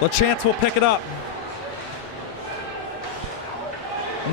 LaChance will pick it up.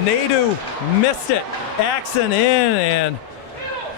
Nadu missed it. Axon in, and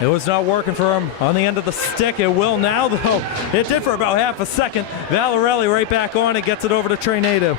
it was not working for him on the end of the stick. It will now, though. It did for about half a second. Valarelli right back on it, gets it over to Trey Nadu.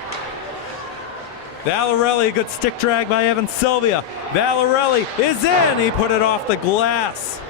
Valarelli, a good stick drag by Evan Silvia. Valarelli is in. He put it off the glass.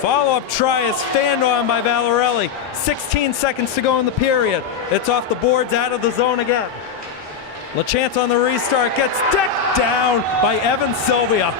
Follow-up try is fanned on by Valarelli. 16 seconds to go in the period. It's off the boards, out of the zone again. LaChance on the restart gets decked down by Evan Silvia.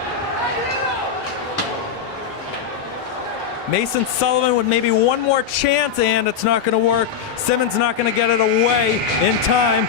Mason Sullivan with maybe one more chance, and it's not going to work. Simmons not going to get it away in time.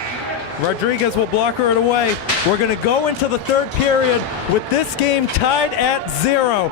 Rodriguez will block her away. We're going to go into the third period with this game tied at 0.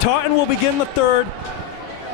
Taunton will begin the third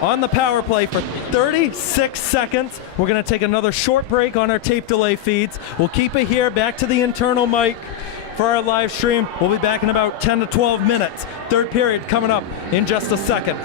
on the power play for 36 seconds. We're going to take another short break on our tape delay feeds. We'll keep it here, back to the internal mic for our live stream. We'll be back in about 10 to 12 minutes. Third period coming up in just a second.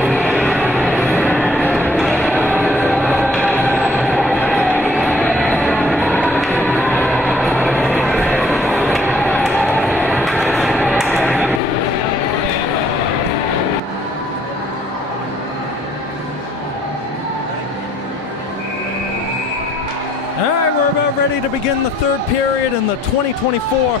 we're about ready to begin the third period in the 2024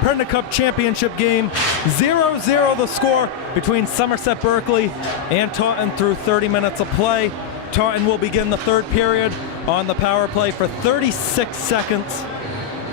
Prenda Cup Championship game. 0-0 the score between Somerset Berkley and Taunton through 30 minutes of play. Taunton will begin the third period on the power play for 36 seconds.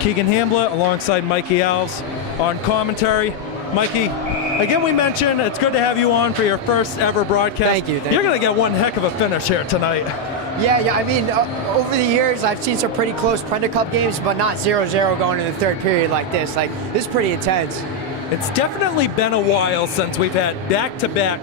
Keegan Hamblett alongside Mikey Alves on commentary. Mikey, again, we mentioned it's good to have you on for your first ever broadcast. Thank you. You're going to get one heck of a finish here tonight. Yeah, I mean, over the years, I've seen some pretty close Prenda Cup games, but not 0-0 going in the third period like this. Like, this is pretty intense. It's definitely been a while since we've had back-to-back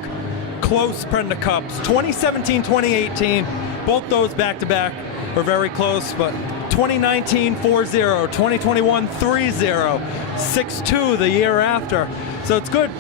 close Prenda Cups. 2017, 2018, both those back-to-back were very close, but 2019, 4-0, 2021, 3-0, 6-2 the year after. So it's good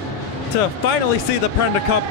to finally see the Prenda Cup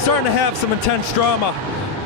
starting to have some intense drama.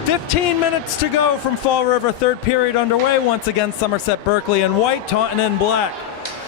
15 minutes to go from Fall River, third period underway. Once again, Somerset Berkley in white, Taunton in black.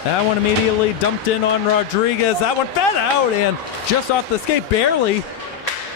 That one immediately dumped in on Rodriguez. That one fed out and just off the skate, barely,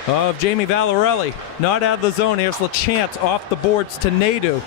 of Jamie Valarelli. Not out of the zone. Here's LeChance off the boards to Nadu.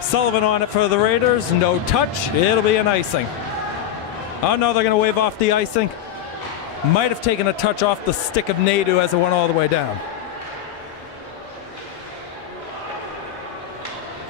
Sullivan on it for the Raiders. No touch. It'll be an icing. Oh no, they're going to wave off the icing. Might have taken a touch off the stick of Nadu as it went all the way down.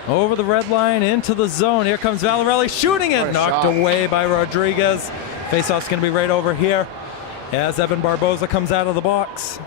Over the red line, into the zone. Here comes Valarelli shooting it. Knocked away by Rodriguez. Faceoff's going to be right over here as Evan Barboza comes out of the box.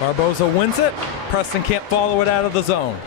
Barboza wins it. Preston can't follow it out of the zone.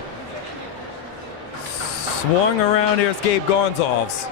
Swung around, here's Gabe Gonzalez.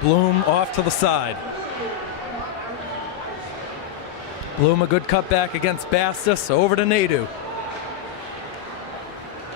Bloom off to the side. Bloom a good cutback against Bastis, over to Nadu.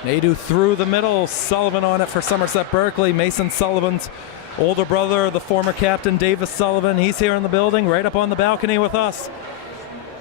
Nadu through the middle, Sullivan on it for Somerset Berkley. Mason Sullivan's older brother, the former captain, Davis Sullivan. He's here in the building, right up on the balcony with us.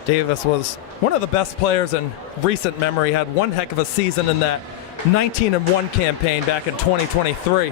Davis was one of the best players in recent memory, had one heck of a season in that 19-1 campaign back in 2023.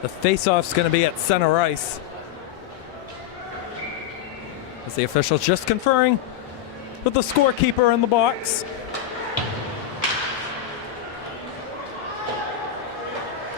The face-off's going to be at center ice. As the officials just conferring with the scorekeeper in the box.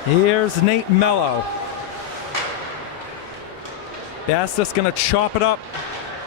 Here's Nate Mello. Bastis going to chop it up.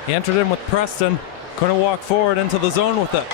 He entered in with Preston. Going to walk forward into the zone with it.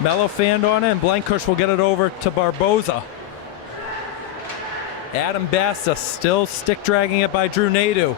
Mello fanned on it, and Blankush will get it over to Barboza. Adam Bastis still stick dragging it by Drew Nadu.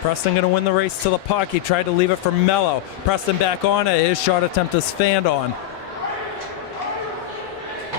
Preston going to win the race to the puck. He tried to leave it for Mello. Preston back on it. His shot attempt is fanned on.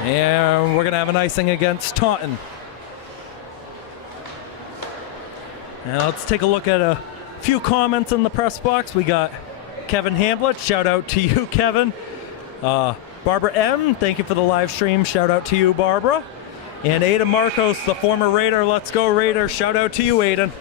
And we're going to have an icing against Taunton. Now let's take a look at a few comments in the press box. We got Kevin Hamblett, shout out to you, Kevin. Barbara M, thank you for the live stream, shout out to you, Barbara. And Aiden Marcos, the former Raider, let's go Raiders, shout out to you, Aiden.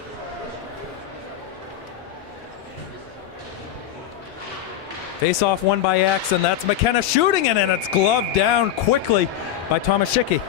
Face off won by Axon, that's McKenna shooting it, and it's gloved down quickly by Thomas Schicky.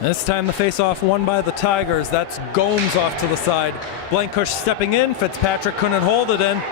This time the face-off won by the Tigers. That's Gomes off to the side. Blankush stepping in. Fitzpatrick couldn't hold it in.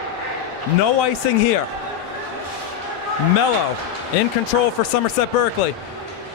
No icing here. Mello in control for Somerset Berkley.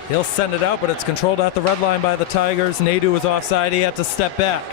He'll send it out, but it's controlled at the red line by the Tigers. Nadu was offside. He had to step back.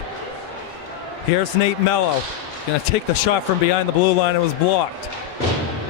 Here's Nate Mello. Gonna take the shot from behind the blue line. It was blocked.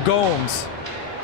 Gomes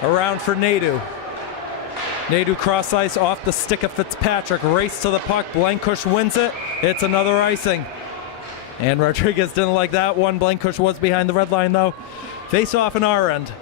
around for Nadu. Nadu cross ice off the stick of Fitzpatrick. Race to the puck. Blankush wins it. It's another icing. And Rodriguez didn't like that one. Blankush was behind the red line though. Face off in our end.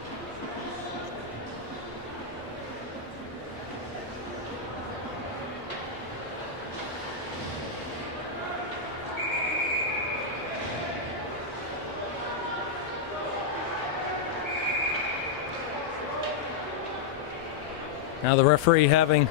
Now the referee having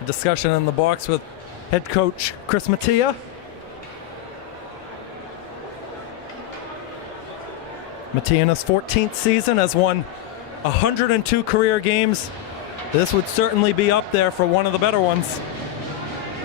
a discussion in the box with head coach Chris Mattia. Mattia in his 14th season has won 102 career games. This would certainly be up there for one of the better ones.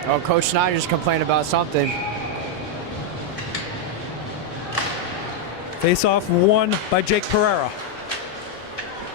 Oh, Coach Snyder's complaining about something. Face-off won by Jake Pereira.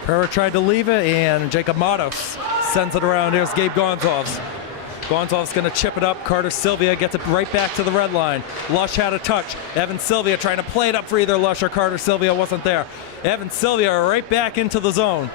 Pereira tried to leave it, and Jacob Matos sends it around. Here's Gabe Gonzalez. Gonzalez going to chip it up. Carter Sylvia gets it right back to the red line. Lush had a touch. Evan Sylvia trying to play it up for either Lush or Carter Sylvia, wasn't there. Evan Sylvia right back into the zone.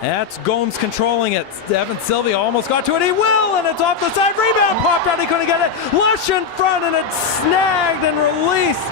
That's Gomes controlling it. Evan Sylvia almost got to it. He will, and it's off the side. Rebound popped out. He couldn't get it. Lush in front, and it's snagged and released.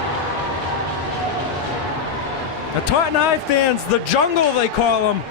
The Taunton High fans, the jungle they call them,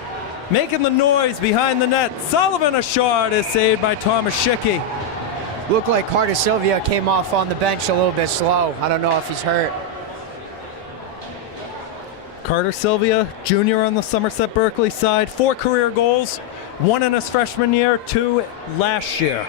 making the noise behind the net. Sullivan, a shot, is saved by Thomas Schicky. Looked like Carter Sylvia came off on the bench a little bit slow. I don't know if he's hurt. Carter Sylvia, junior on the Somerset Berkley side, 4 career goals, 1 in his freshman year, 2 last year.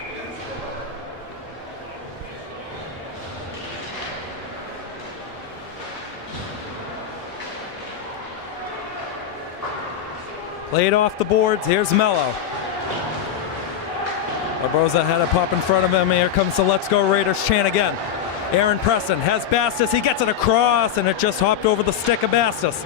Played off the boards. Here's Mello. Barboza had a pop in front of him. Here comes the Let's Go Raiders chant again. Aaron Preston has Bastos. He gets it across, and it just hopped over the stick of Bastos.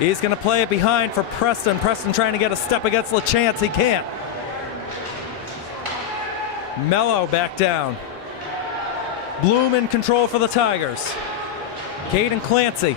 He's going to play it behind for Preston. Preston trying to get a step against LaChance. He can't. Mello back down. Bloom in control for the Tigers. Caden Clancy.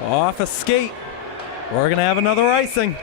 Off a skate. We're going to have another icing.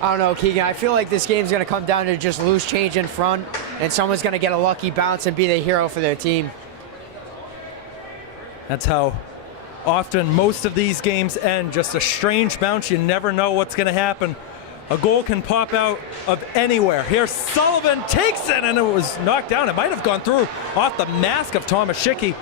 I don't know, Keegan. I feel like this game's going to come down to just loose change in front, and someone's going to get a lucky bounce and be the hero for their team. That's how often most of these games end. Just a strange bounce. You never know what's going to happen. A goal can pop out of anywhere. Here's Sullivan, takes it, and it was knocked down. It might have gone through off the mask of Thomas Schicky.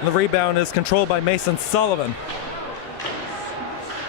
And the rebound is controlled by Mason Sullivan.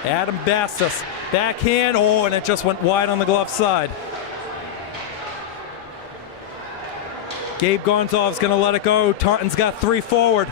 Adam Bastos, backhand, oh, and it just went wide on the glove side. Gabe Gonzalez gonna let it go. Taunton's got 3 forward.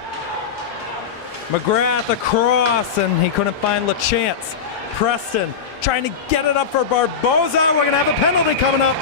McGrath across, and he couldn't find LaChance. Preston trying to get it up for Barboza. We're gonna have a penalty coming up.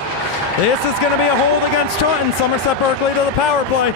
This is gonna be a hold against Taunton. Somerset Berkley to the power play.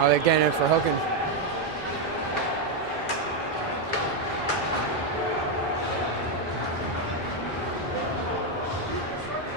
Oh, they're getting it for hooking.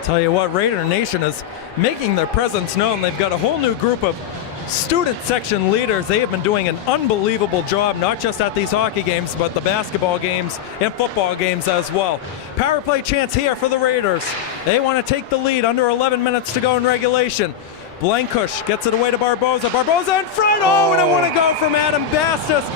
Tell you what, Raider Nation is making their presence known. They've got a whole new group of student section leaders. They have been doing an unbelievable job, not just at these hockey games, but the basketball games and football games as well. Power play chance here for the Raiders. They want to take the lead, under 11 minutes to go in regulation. Blankush gets it away to Barboza. Barboza in front. Oh, and it wouldn't go from Adam Bastos.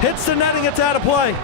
Hits the netting. It's out of play.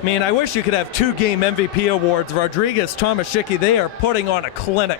I mean, I wish you could have 2 game MVP awards. Rodriguez, Thomas Schicky, they are putting on a clinic.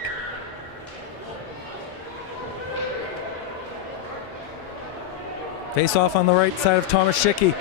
Face off on the right side of Thomas Schicky.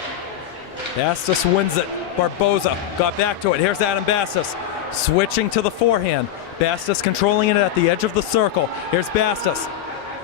Bastos wins it. Barboza got back to it. Here's Adam Bastos switching to the forehand. Bastos controlling it at the edge of the circle. Here's Bastos.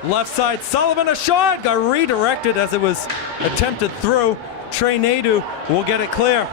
Left side, Sullivan, a shot. Got redirected as it was attempted through. Trey Nadeau will get it clear.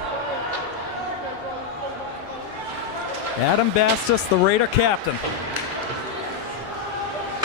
Adam Bastos, the Raider captain.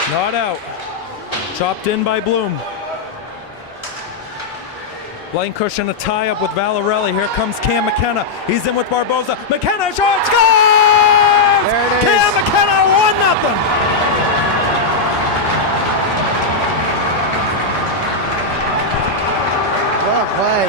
Not out. Chopped in by Bloom. Blankush in a tie-up with Valarelli. Here comes Cam McKenna. He's in with Barboza. McKenna, shot, scores! There it is. Cam McKenna, 1-0. What a play.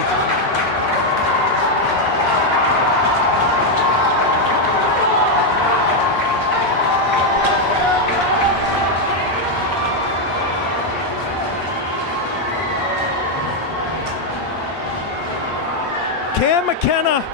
Cam McKenna,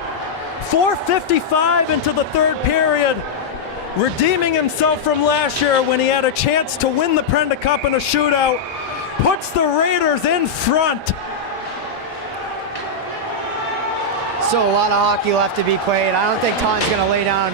4:55 into the third period. redeeming himself from last year when he had a chance to win the Prenda Cup in a shootout, puts the Raiders in front. Still a lot of hockey left to be played. I don't think Taunton's going to lay down.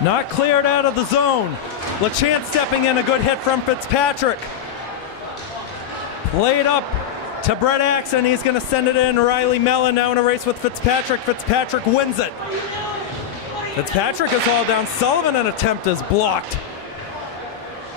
Not cleared out of the zone. LeChance stepping in, a good hit from Fitzpatrick. Played up to Brett Axon. He's going to send it in. Riley Mellon now in a race with Fitzpatrick. Fitzpatrick wins it. Fitzpatrick is hauled down. Sullivan, an attempt is blocked.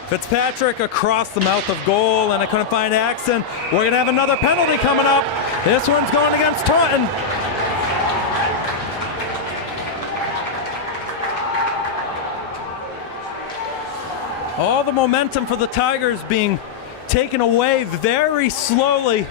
Fitzpatrick across the mouth of goal, and I couldn't find Axon. We're going to have another penalty coming up. This one's going against Taunton. All the momentum for the Tigers being taken away very slowly.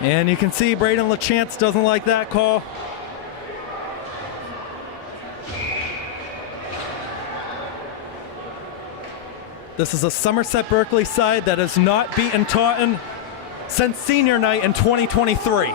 And you can see Braden LeChance doesn't like that call. This is a Somerset Berkley side that has not beaten Taunton since senior night in 2023.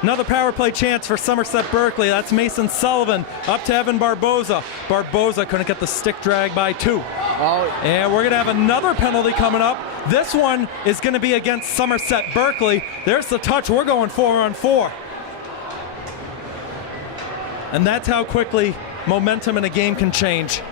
Another power play chance for Somerset Berkley. That's Mason Sullivan up to Evan Barboza. Barboza couldn't get the stick drag by 2. And we're going to have another penalty coming up. This one is going to be against Somerset Berkley. There's the touch. We're going 4-on-4. And that's how quickly momentum in a game can change.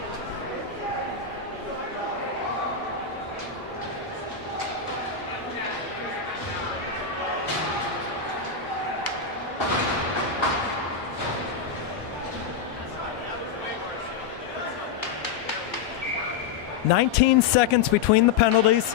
"19 seconds between the penalties.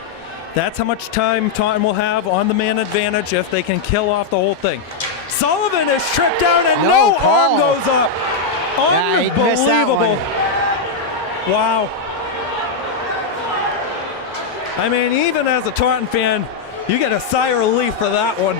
That's how much time Taunton will have on the man advantage if they can kill off the whole thing." Sullivan is tripped down and no arm goes up. Unbelievable. Wow. I mean, even as a Taunton fan, you get a sigh of relief for that one.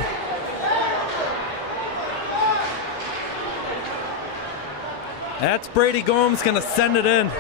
That's Brady Gomes going to send it in.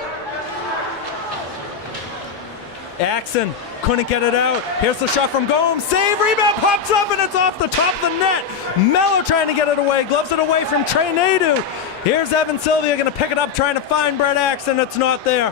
Axon couldn't get it out. Here's the shot from Gomes. Save, rebound, pops up, and it's off the top of the net. Mello trying to get it away. Gloves it away from Trey Nadeau. Here's Evan Sylvia going to pick it up, trying to find Brett Axon. It's not there.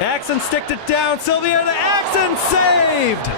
Axon sticked it down. Sylvia to Axon. Saved.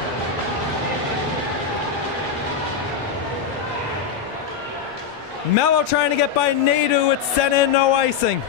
Mello trying to get by Nadeau. It's sent in, no icing.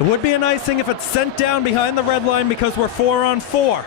It would be an icing if it's sent down behind the red line because we're 4-on-4.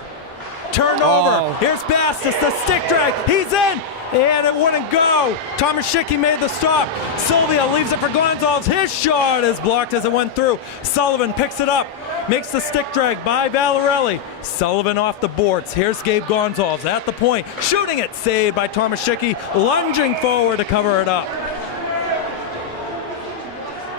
Turned over. Here's Bastis, the stick drag. He's in, and it wouldn't go. Tomaszewski made the stop. Sylvia leaves it for Gonzalez. His shot is blocked as it went through. Sullivan picks it up, makes the stick drag by Valarelli. Sullivan off the boards. Here's Gabe Gonzalez at the point. Shooting it, saved by Tomaszewski, lunging forward to cover it up.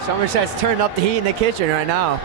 Somerset's turning up the heat in the kitchen right now.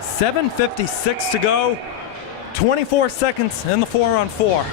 $7:56 to go. 24 seconds in the 4-on-4.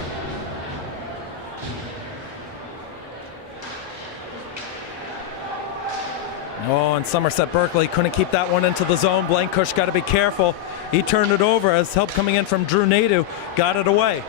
Oh, and Somerset Berkley couldn't keep that one into the zone. Blankush got to be careful. He turned it over as help coming in from Drew Nadeau got it away.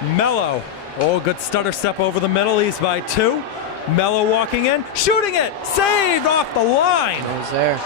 Mello. Oh, good stutter step over the middle. He's by 2. Mello walking in, shooting it, saved off the line. It was there.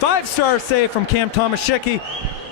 5-star save from Cam Tomaszewski,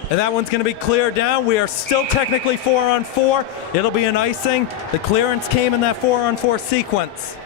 and that one's going to be cleared down. We are still technically 4-on-4. It'll be an icing. The clearance came in that 4-on-4 sequence.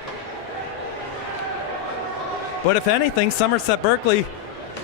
But if anything, Somerset Berkley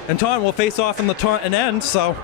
and Taunton will face off in the Taunton end, so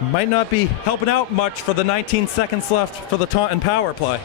might not be helping out much for the 19 seconds left for the Taunton power play.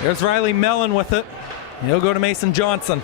There's Riley Mellon with it. He'll go to Mason Johnson.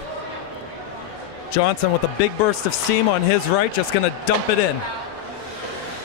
Johnson with a big burst of steam on his right, just going to dump it in.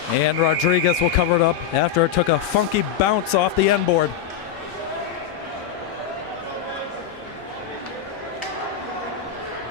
And Rodriguez will cover it up after it took a funky bounce off the end board.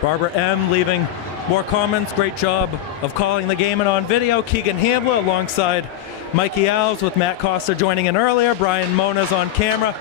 Barbara M leaving more comments. Great job of calling the game and on video. Keegan Hamblett alongside Mikey Alves with Matt Costa joining in earlier. Brian Moniz on camera.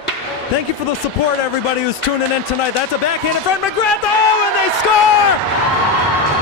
Thank you for the support, everybody who's tuning in tonight. That's a backhand in front. McGrath, oh, and they score!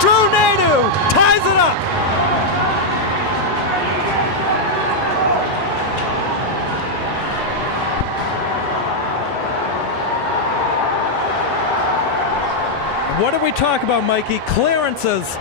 Drew Nadeau ties it up. What did we talk about, Mikey? Clearances.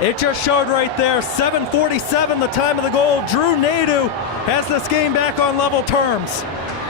It just showed right there, 7:47, the time of the goal. Drew Nadeau has this game back on level terms.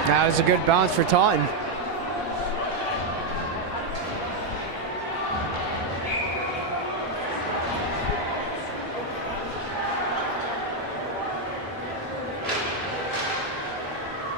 That was a good bounce for Taunton.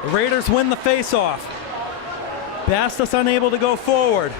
The Raiders win the face-off. Bastos unable to go forward.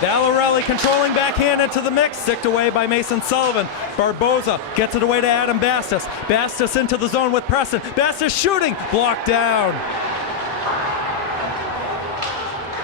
Valarelli controlling backhand into the mix, sticked away by Mason Sullivan. Barboza gets it away to Adam Bastos. Bastos into the zone with Preston. Bastos shooting, blocked down.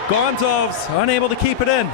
Gonzalez unable to keep it in.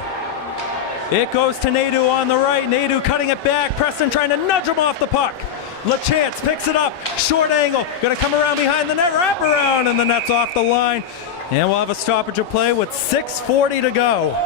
It goes to Nadeau on the right. Nadeau cutting it back. Preston trying to nudge him off the puck. LaChance picks it up, short angle, gonna come around behind the net, wrap around, and the net's off the line. And we'll have a stoppage of play with 6:40 to go.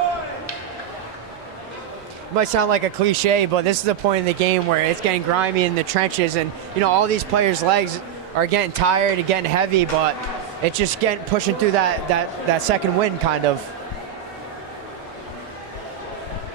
Might sound like a cliche, but this is the point in the game where it's getting grimy in the trenches, and you know all these players' legs are getting tired and getting heavy, but it's just pushing through that second wind kind of.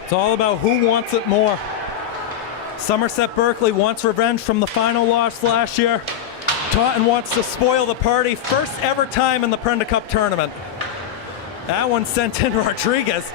It's all about who wants it more. Somerset Berkley wants revenge from the final loss last year. Taunton wants to spoil the party, first ever time in the Prenda Cup tournament. That one sent in Rodriguez.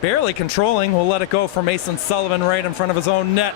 Barely controlling, will let it go for Mason Sullivan right in front of his own net.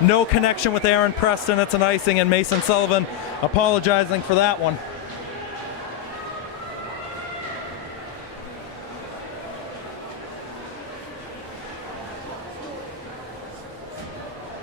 No connection with Aaron Preston, it's an icing, and Mason Sullivan apologizing for that one.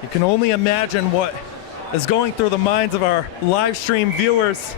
You can only imagine what is going through the minds of our live stream viewers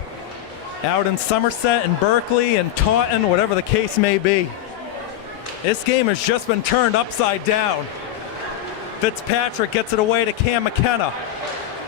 out in Somerset and Berkeley and Taunton, whatever the case may be. This game has just been turned upside down. Fitzpatrick gets it away to Cam McKenna.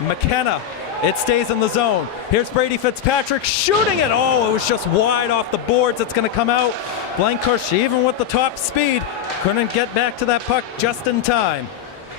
McKenna, it stays in the zone. Here's Brady Fitzpatrick shooting it. Oh, it was just wide off the boards. It's going to come out. Blankush, even with the top speed, couldn't get back to that puck just in time.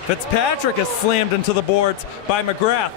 Fitzpatrick is slammed into the boards by McGrath.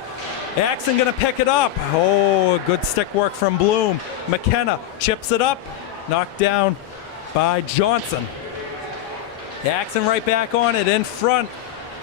Axon going to pick it up. Oh, good stick work from Bloom. McKenna chips it up. Knocked down by Johnson. Axon right back on it in front.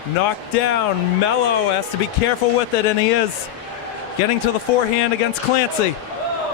Knocked down. Mello has to be careful with it, and he is. Getting to the forehand against Clancy.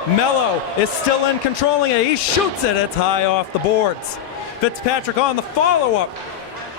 Mello is still in, controlling it. He shoots it. It's high off the boards. Fitzpatrick on the follow-up.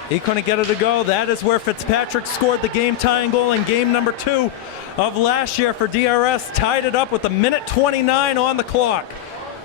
He couldn't get it to go. That is where Fitzpatrick scored the game-tying goal in game number 2 of last year for DRS. Tied it up with a minute 29 on the clock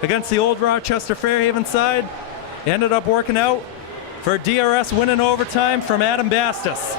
against the old Rochester Fairhaven side. Ended up working out for DRS, winning overtime from Adam Bastos.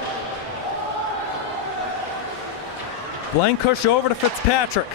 Blankush over to Fitzpatrick.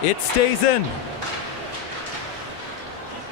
It stays in.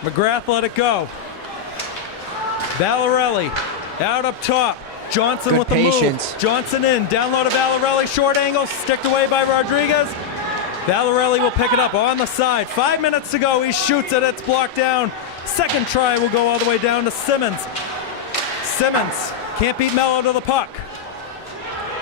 McGrath let it go. Valarelli out up top. Johnson Good with the patience. move. Johnson in. Down low to Valarelli. Short angle. Sticked away by Rodriguez. Valarelli will pick it up on the side. 5 minutes to go. He shoots it. It's blocked down. Second try will go all the way down to Simmons. Simmons can't beat Mello to the puck.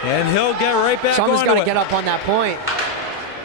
And he'll get right back Someone's onto got to it. get up on that point.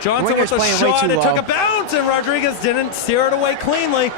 Johnson with a shot. It took a bounce, and Rodriguez didn't steer it away cleanly.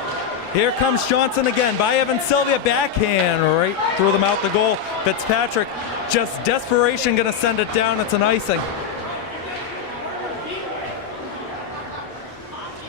Here comes Johnson again by Evan Sylvia. Backhand right through the mouth of the goal. Fitzpatrick, just desperation, going to send it down. It's an icing.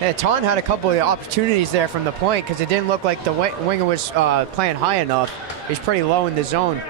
Yeah, Taunton had a couple of opportunities there from the point because it didn't look like the winger was playing high enough. He's pretty low in the zone.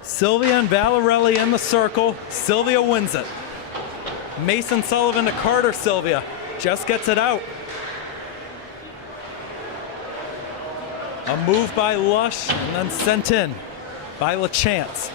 Sylvia and Valarelli in the circle. Sylvia wins it. Mason Sullivan to Carter Sylvia. Just gets it out. A move by Lush and then sent in by LaChance.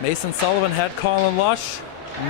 Mason Sullivan had Colin Lush.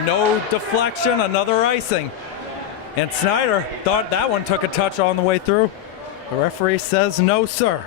No deflection, another icing. And Snyder thought that one took a touch on the way through. The referee says no, sir.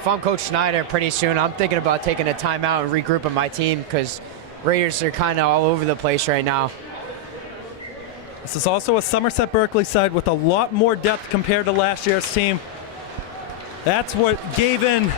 If I'm Coach Snyder, pretty soon I'm thinking about taking a timeout and regrouping my team because Raiders are kind of all over the place right now. This is also a Somerset Berkley side with a lot more depth compared to last year's team. That's what gave in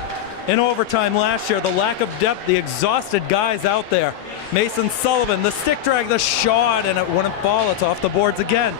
overtime last year, the lack of depth, the exhausted guys out there. Mason Sullivan, the stick drag, the shot, and it wouldn't fall. It's off the boards again.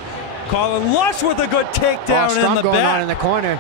Colin Lush with a good takedown in the going back. on in the corner.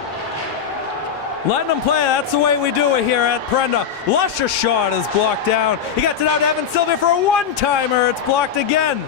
Letting them play. That's the way we do it here at Prenda. Lush's shot is blocked down. He gets it out to Evan Sylvia for a one-timer. It's blocked again.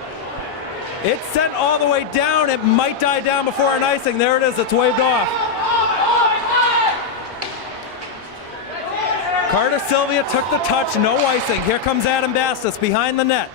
It's sent all the way down. It might die down before an icing. There it is. It's waved off. Carter Sylvia took the touch. No icing. Here comes Adam Bastis behind the net.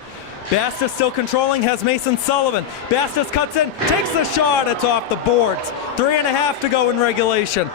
Bastis still controlling, has Mason Sullivan. Bastis cuts in, takes the shot. It's off the boards. 3.5 to go in regulation.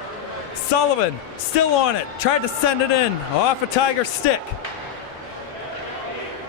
Sullivan still on it. Tried to send it in. Off a Tiger stick.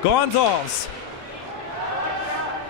Gonzalez.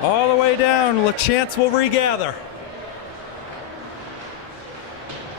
All the way down. LaChance will regather.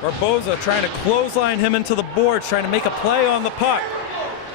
Barboza trying to clothesline him into the boards, trying to make a play on the puck.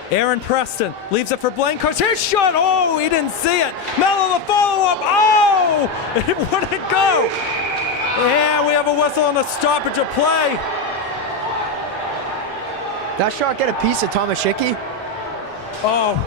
Aaron Preston leaves it for Blankhurst. His shot! Oh, he didn't see it. Mello the follow-up. Oh! It wouldn't go. Yeah, we have a whistle on the stoppage of play. That shot get a piece of Tomaszewski? Oh,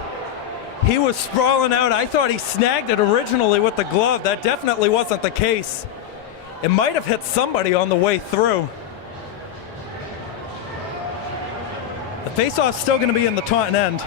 he was sprawling out. I thought he snagged it originally with the glove. That definitely wasn't the case. It might have hit somebody on the way through. The face-off's still going to be in the Taunton end.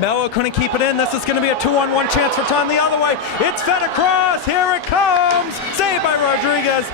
Mello couldn't keep it in. This is going to be a 2-on-1 chance for Taunton the other way. It's fed across. Here it comes. Saved by Rodriguez.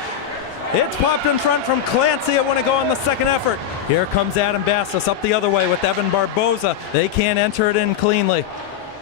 It's popped in front from Clancy. It wouldn't go on the second effort. Here comes Adam Bastis up the other way with Evan Barboza. They can't enter it in cleanly.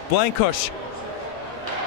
Blankush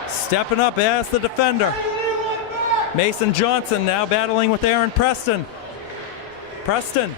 stepping up as the defender. Mason Johnson now battling with Aaron Preston. Preston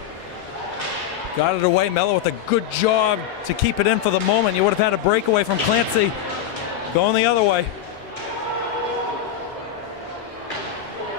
got it away. Mello with a good job to keep it in for the moment. You would have had a breakaway from Clancy. Going the other way.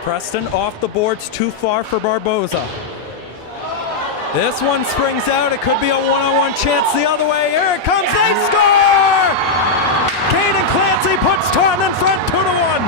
Preston off the boards, too far for Barboza. This one springs out. It could be a one-on-one chance the other way. Here it comes. They score! Caden Clancy puts Taunton in front 2-1.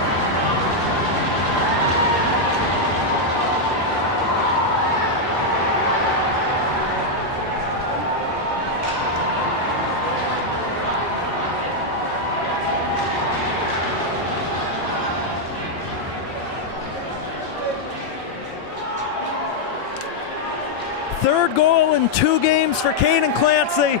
Third goal in 2 games for Caden Clancy.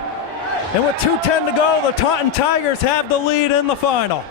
And with 2:10 to go, the Taunton Tigers have the lead in the final.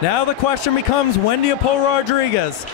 Now the question becomes, when do you pull Rodriguez?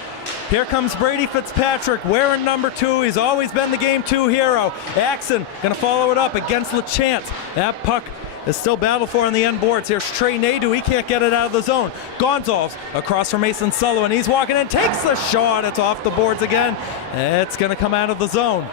Here comes Brady Fitzpatrick wearing number 2. He's always been the game 2 hero. Axon gonna follow it up against LaChance. That puck is still battled for on the end boards. Here's Trey Nadeau. He can't get it out of the zone. Gonzalez across from Mason Sullivan. He's walking in, takes the shot. It's off the boards again. It's going to come out of the zone.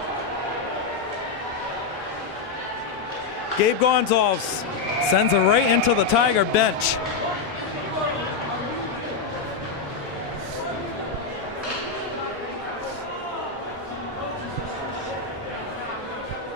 Gabe Gonzalez sends it right into the Tiger bench.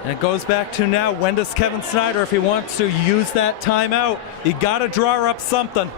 And it goes back to now, when does Kevin Snyder, if he wants to use that timeout, you got to draw up something.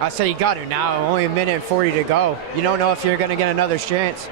I said you got to now. Only 1:40 to go. You don't know if you're going to get another chance.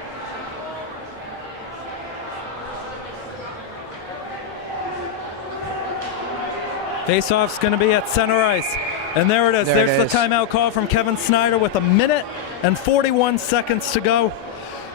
Face-off's going to be at center ice. And there it is. There's the timeout call from Kevin Snyder with 1:41 to go.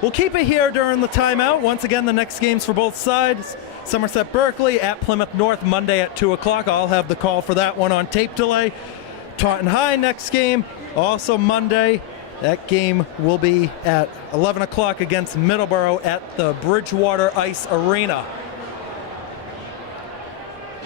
We'll keep it here during the timeout. Once again, the next games for both sides. Somerset Berkley at Plymouth North Monday at 2 o'clock. I'll have the call for that one on tape delay. Taunton High next game, also Monday. That game will be at 11 o'clock against Middleborough at the Bridgewater Ice Arena.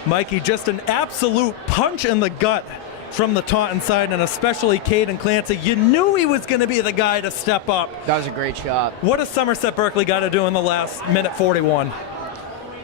Mikey, just an absolute punch in the gut from the Taunton side, and especially Keegan Clancy. You knew he was going to be the guy to step up. That was a great shot. What does Somerset Berkley got to do in the last minute 41?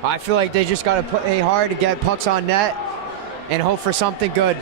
I feel like they just got to play hard to get pucks on net and hope for something good.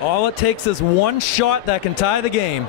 All it takes is one shot that can tie the game.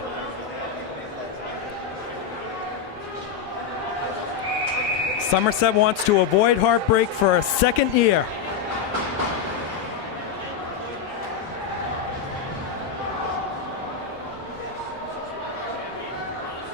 Somerset wants to avoid heartbreak for a second year.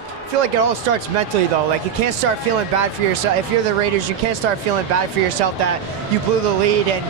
I feel like it all starts mentally, though. Like, you can't start feeling bad for yourself. If you're the Raiders, you can't start feeling bad for yourself that you blew the lead and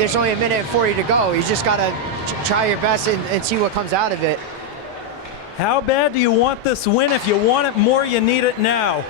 there's only a minute and 40 to go. You just got to try your best and see what comes out of it. How bad do you want this win? If you want it more, you need it now.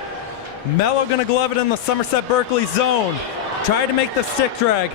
Mello gonna glove it in the Somerset Berkley zone. Try to make the stick drag.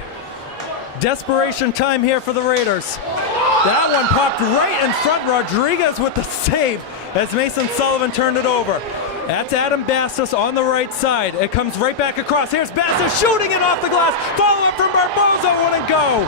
Desperation time here for the Raiders. That one popped right in front. Rodriguez with the save as Mason Sullivan turned it over. That's Adam Bastos on the right side. It comes right back across. Here's Bastos shooting it off the glass. Follow up from Barboza, wouldn't go.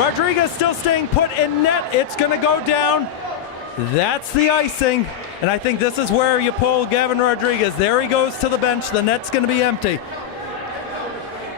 Rodriguez still staying put in net. It's gonna go down. That's the icing. And I think this is where you pull Gavin Rodriguez. There he goes to the bench. The net's going to be empty.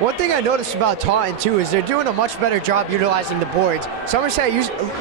One thing I noticed about Taunton, too, is they're doing a much better job utilizing the boards. Somerset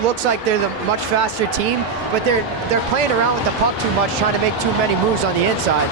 looks like they're the much faster team, but they're playing around with the puck too much, trying to make too many moves on the inside.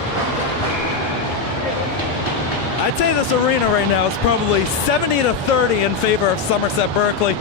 I'd say this arena right now is probably 70-30 in favor of Somerset Berkley.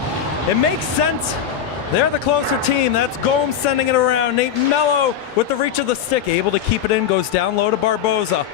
It makes sense. They're the closer team. That's Gomes sending it around. Nate Mello with the reach of the stick, able to keep it in, goes down low to Barboza.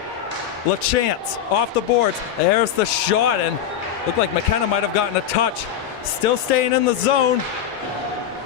LaChance off the boards. There's the shot, and looked like McKenna might have gotten a touch. Still staying in the zone.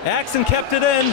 Axon kept it in.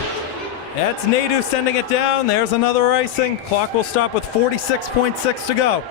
That's Nadu sending it down. There's another icing. Clock will stop with 46.6 to go.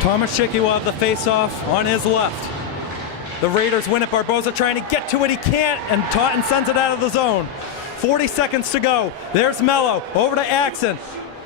Thomas Schicky will have the face-off on his left. The Raiders win it. Barboza trying to get to it. He can't, and Taunton sends it out of the zone. 40 seconds to go. There's Mello. Over to Axon.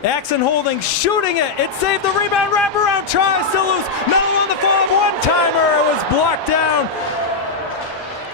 Axon holding, shooting it. It saved the rebound. Wraparound try. Still loose. Mello on the fall. One-timer. It was blocked down.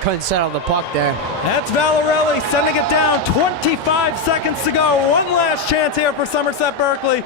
Couldn't settle the puck there. That's Valarelli sending it down. 25 seconds to go. One last chance here for Somerset Berkley.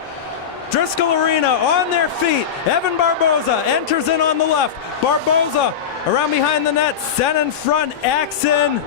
Driscoll Arena on their feet. Evan Barboza enters in on the left. Barboza around behind the net, sent in front. Axon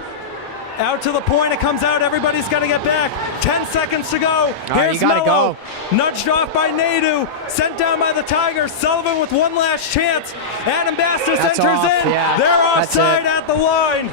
out to the point. It comes out. Everybody's got to get back. 10 seconds to go. Here's Mello. Nudged off by Nadu. Sent down by the Tigers. Sullivan with one last chance. Adam Bastos enters in. Yeah, they're offside at the line.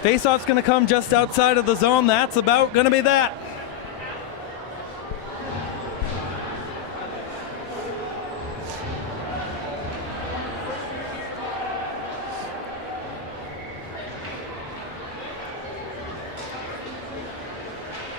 Faceoff's going to come just outside of the zone. That's about going to be that.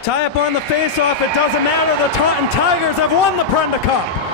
Tie up on the faceoff. It doesn't matter. The Taunton Tigers have won the Prenda Cup.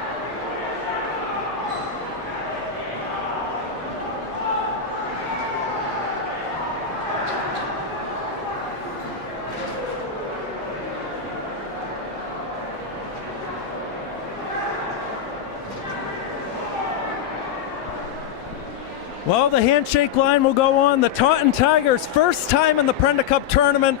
Well, the handshake line will go on. The Taunton Tigers, first time in the Prenda Cup tournament,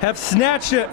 have snatched it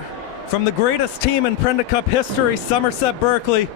from the greatest team in Prenda Cup history, Somerset Berkley.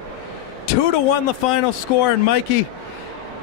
2-1 the final score, and Mikey,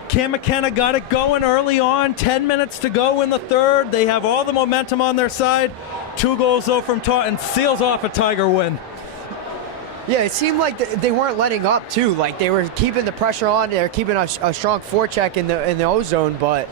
Cam McKenna got it going early on. 10 minutes to go in the third. They have all the momentum on their side. 2 goals, though, from Taunton. Seals off a Tiger win. Yeah, it seemed like they weren't letting up, too. Like, they were keeping the pressure on. They were keeping a strong forecheck in the O-zone, but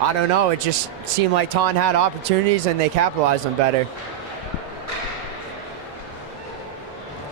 I don't know. It just seemed like Taunton had opportunities, and they capitalized on better.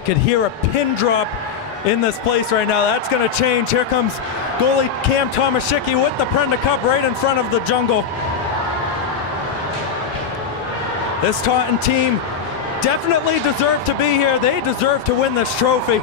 Could hear a pin drop in this place right now. That's going to change. Here comes goalie Cam Tomaszicki with the Prenda Cup right in front of the jungle. This Taunton team definitely deserved to be here. They deserve to win this trophy.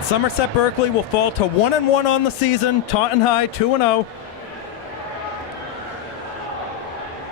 Somerset Berkley will fall to 1-1 on the season. Taunton High 2-0.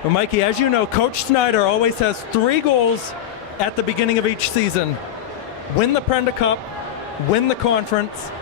Well, Mikey, as you know, Coach Snyder always has 3 goals at the beginning of each season. Win the Prenda Cup, win the conference,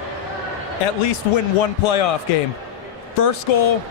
at least win 1 playoff game. First goal,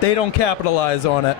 they don't capitalize on it.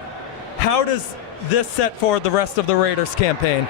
How does this set forward the rest of the Raiders campaign?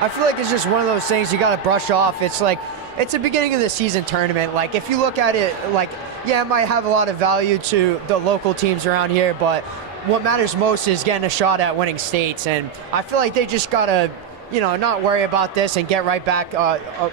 I feel like it's just one of those things you got to brush off. It's like, it's the beginning of the season tournament. Like, if you look at it, like, yeah, it might have a lot of value to the local teams around here, but what matters most is getting a shot at winning states. And I feel like they just got to, you know, not worry about this and get right back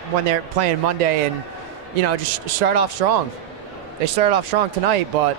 when they're playing Monday and, you know, just start off strong. They started off strong tonight, but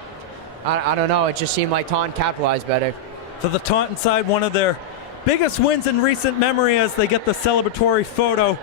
I don't know. It just seemed like Taunton capitalized better. For the Taunton side, one of their biggest wins in recent memory as they get the celebratory photo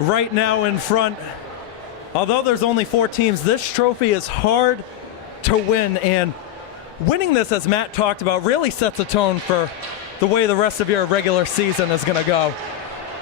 right now in front. Although there's only 4 teams, this trophy is hard to win, and winning this, as Matt talked about, really sets a tone for the way the rest of your regular season is going to go.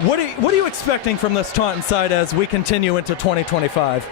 What are you expecting from this Taunton side as we continue into 2025?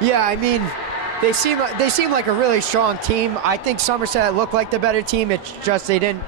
Yeah, I mean, they seem like a really strong team. I think Somerset looked like the better team. It's just they didn't,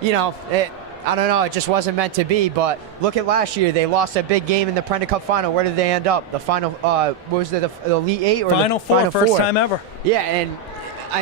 you know, I don't know, it just wasn't meant to be. But look at last year. They lost a big game in the Prenda Cup final. Where did they end up? The final, what was it, the Elite 8 or Final the Four, Final first Four? time ever. Yeah, and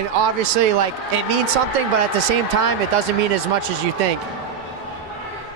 obviously, like, it means something, but at the same time, it doesn't mean as much as you think.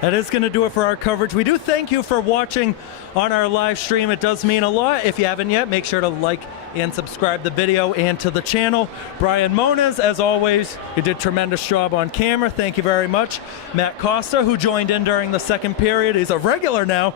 That is going to do it for our coverage. We do thank you for watching on our live stream. It does mean a lot. If you haven't yet, make sure to like and subscribe the video and to the channel. Brian Moniz, as always, you did a tremendous job on camera. Thank you very much. Matt Costa, who joined in during the second period. He's a regular now.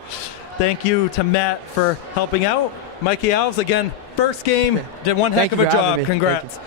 Thank you to Matt for helping out. Mikey Alves, again, first game, did one heck of a job. Congrats.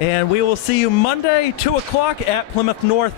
And we will see you Monday, 2 o'clock at Plymouth North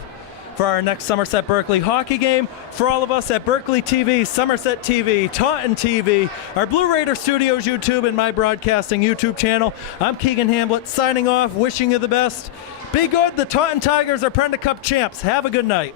for our next Somerset Berkley hockey game. For all of us at Berkley TV, Somerset TV, Taunton TV, our Blue Raider Studios YouTube, and my broadcasting YouTube channel, I'm Keegan Hamblett signing off, wishing you the best. Be good. The Taunton Tigers are Prenda Cup champs. Have a good night.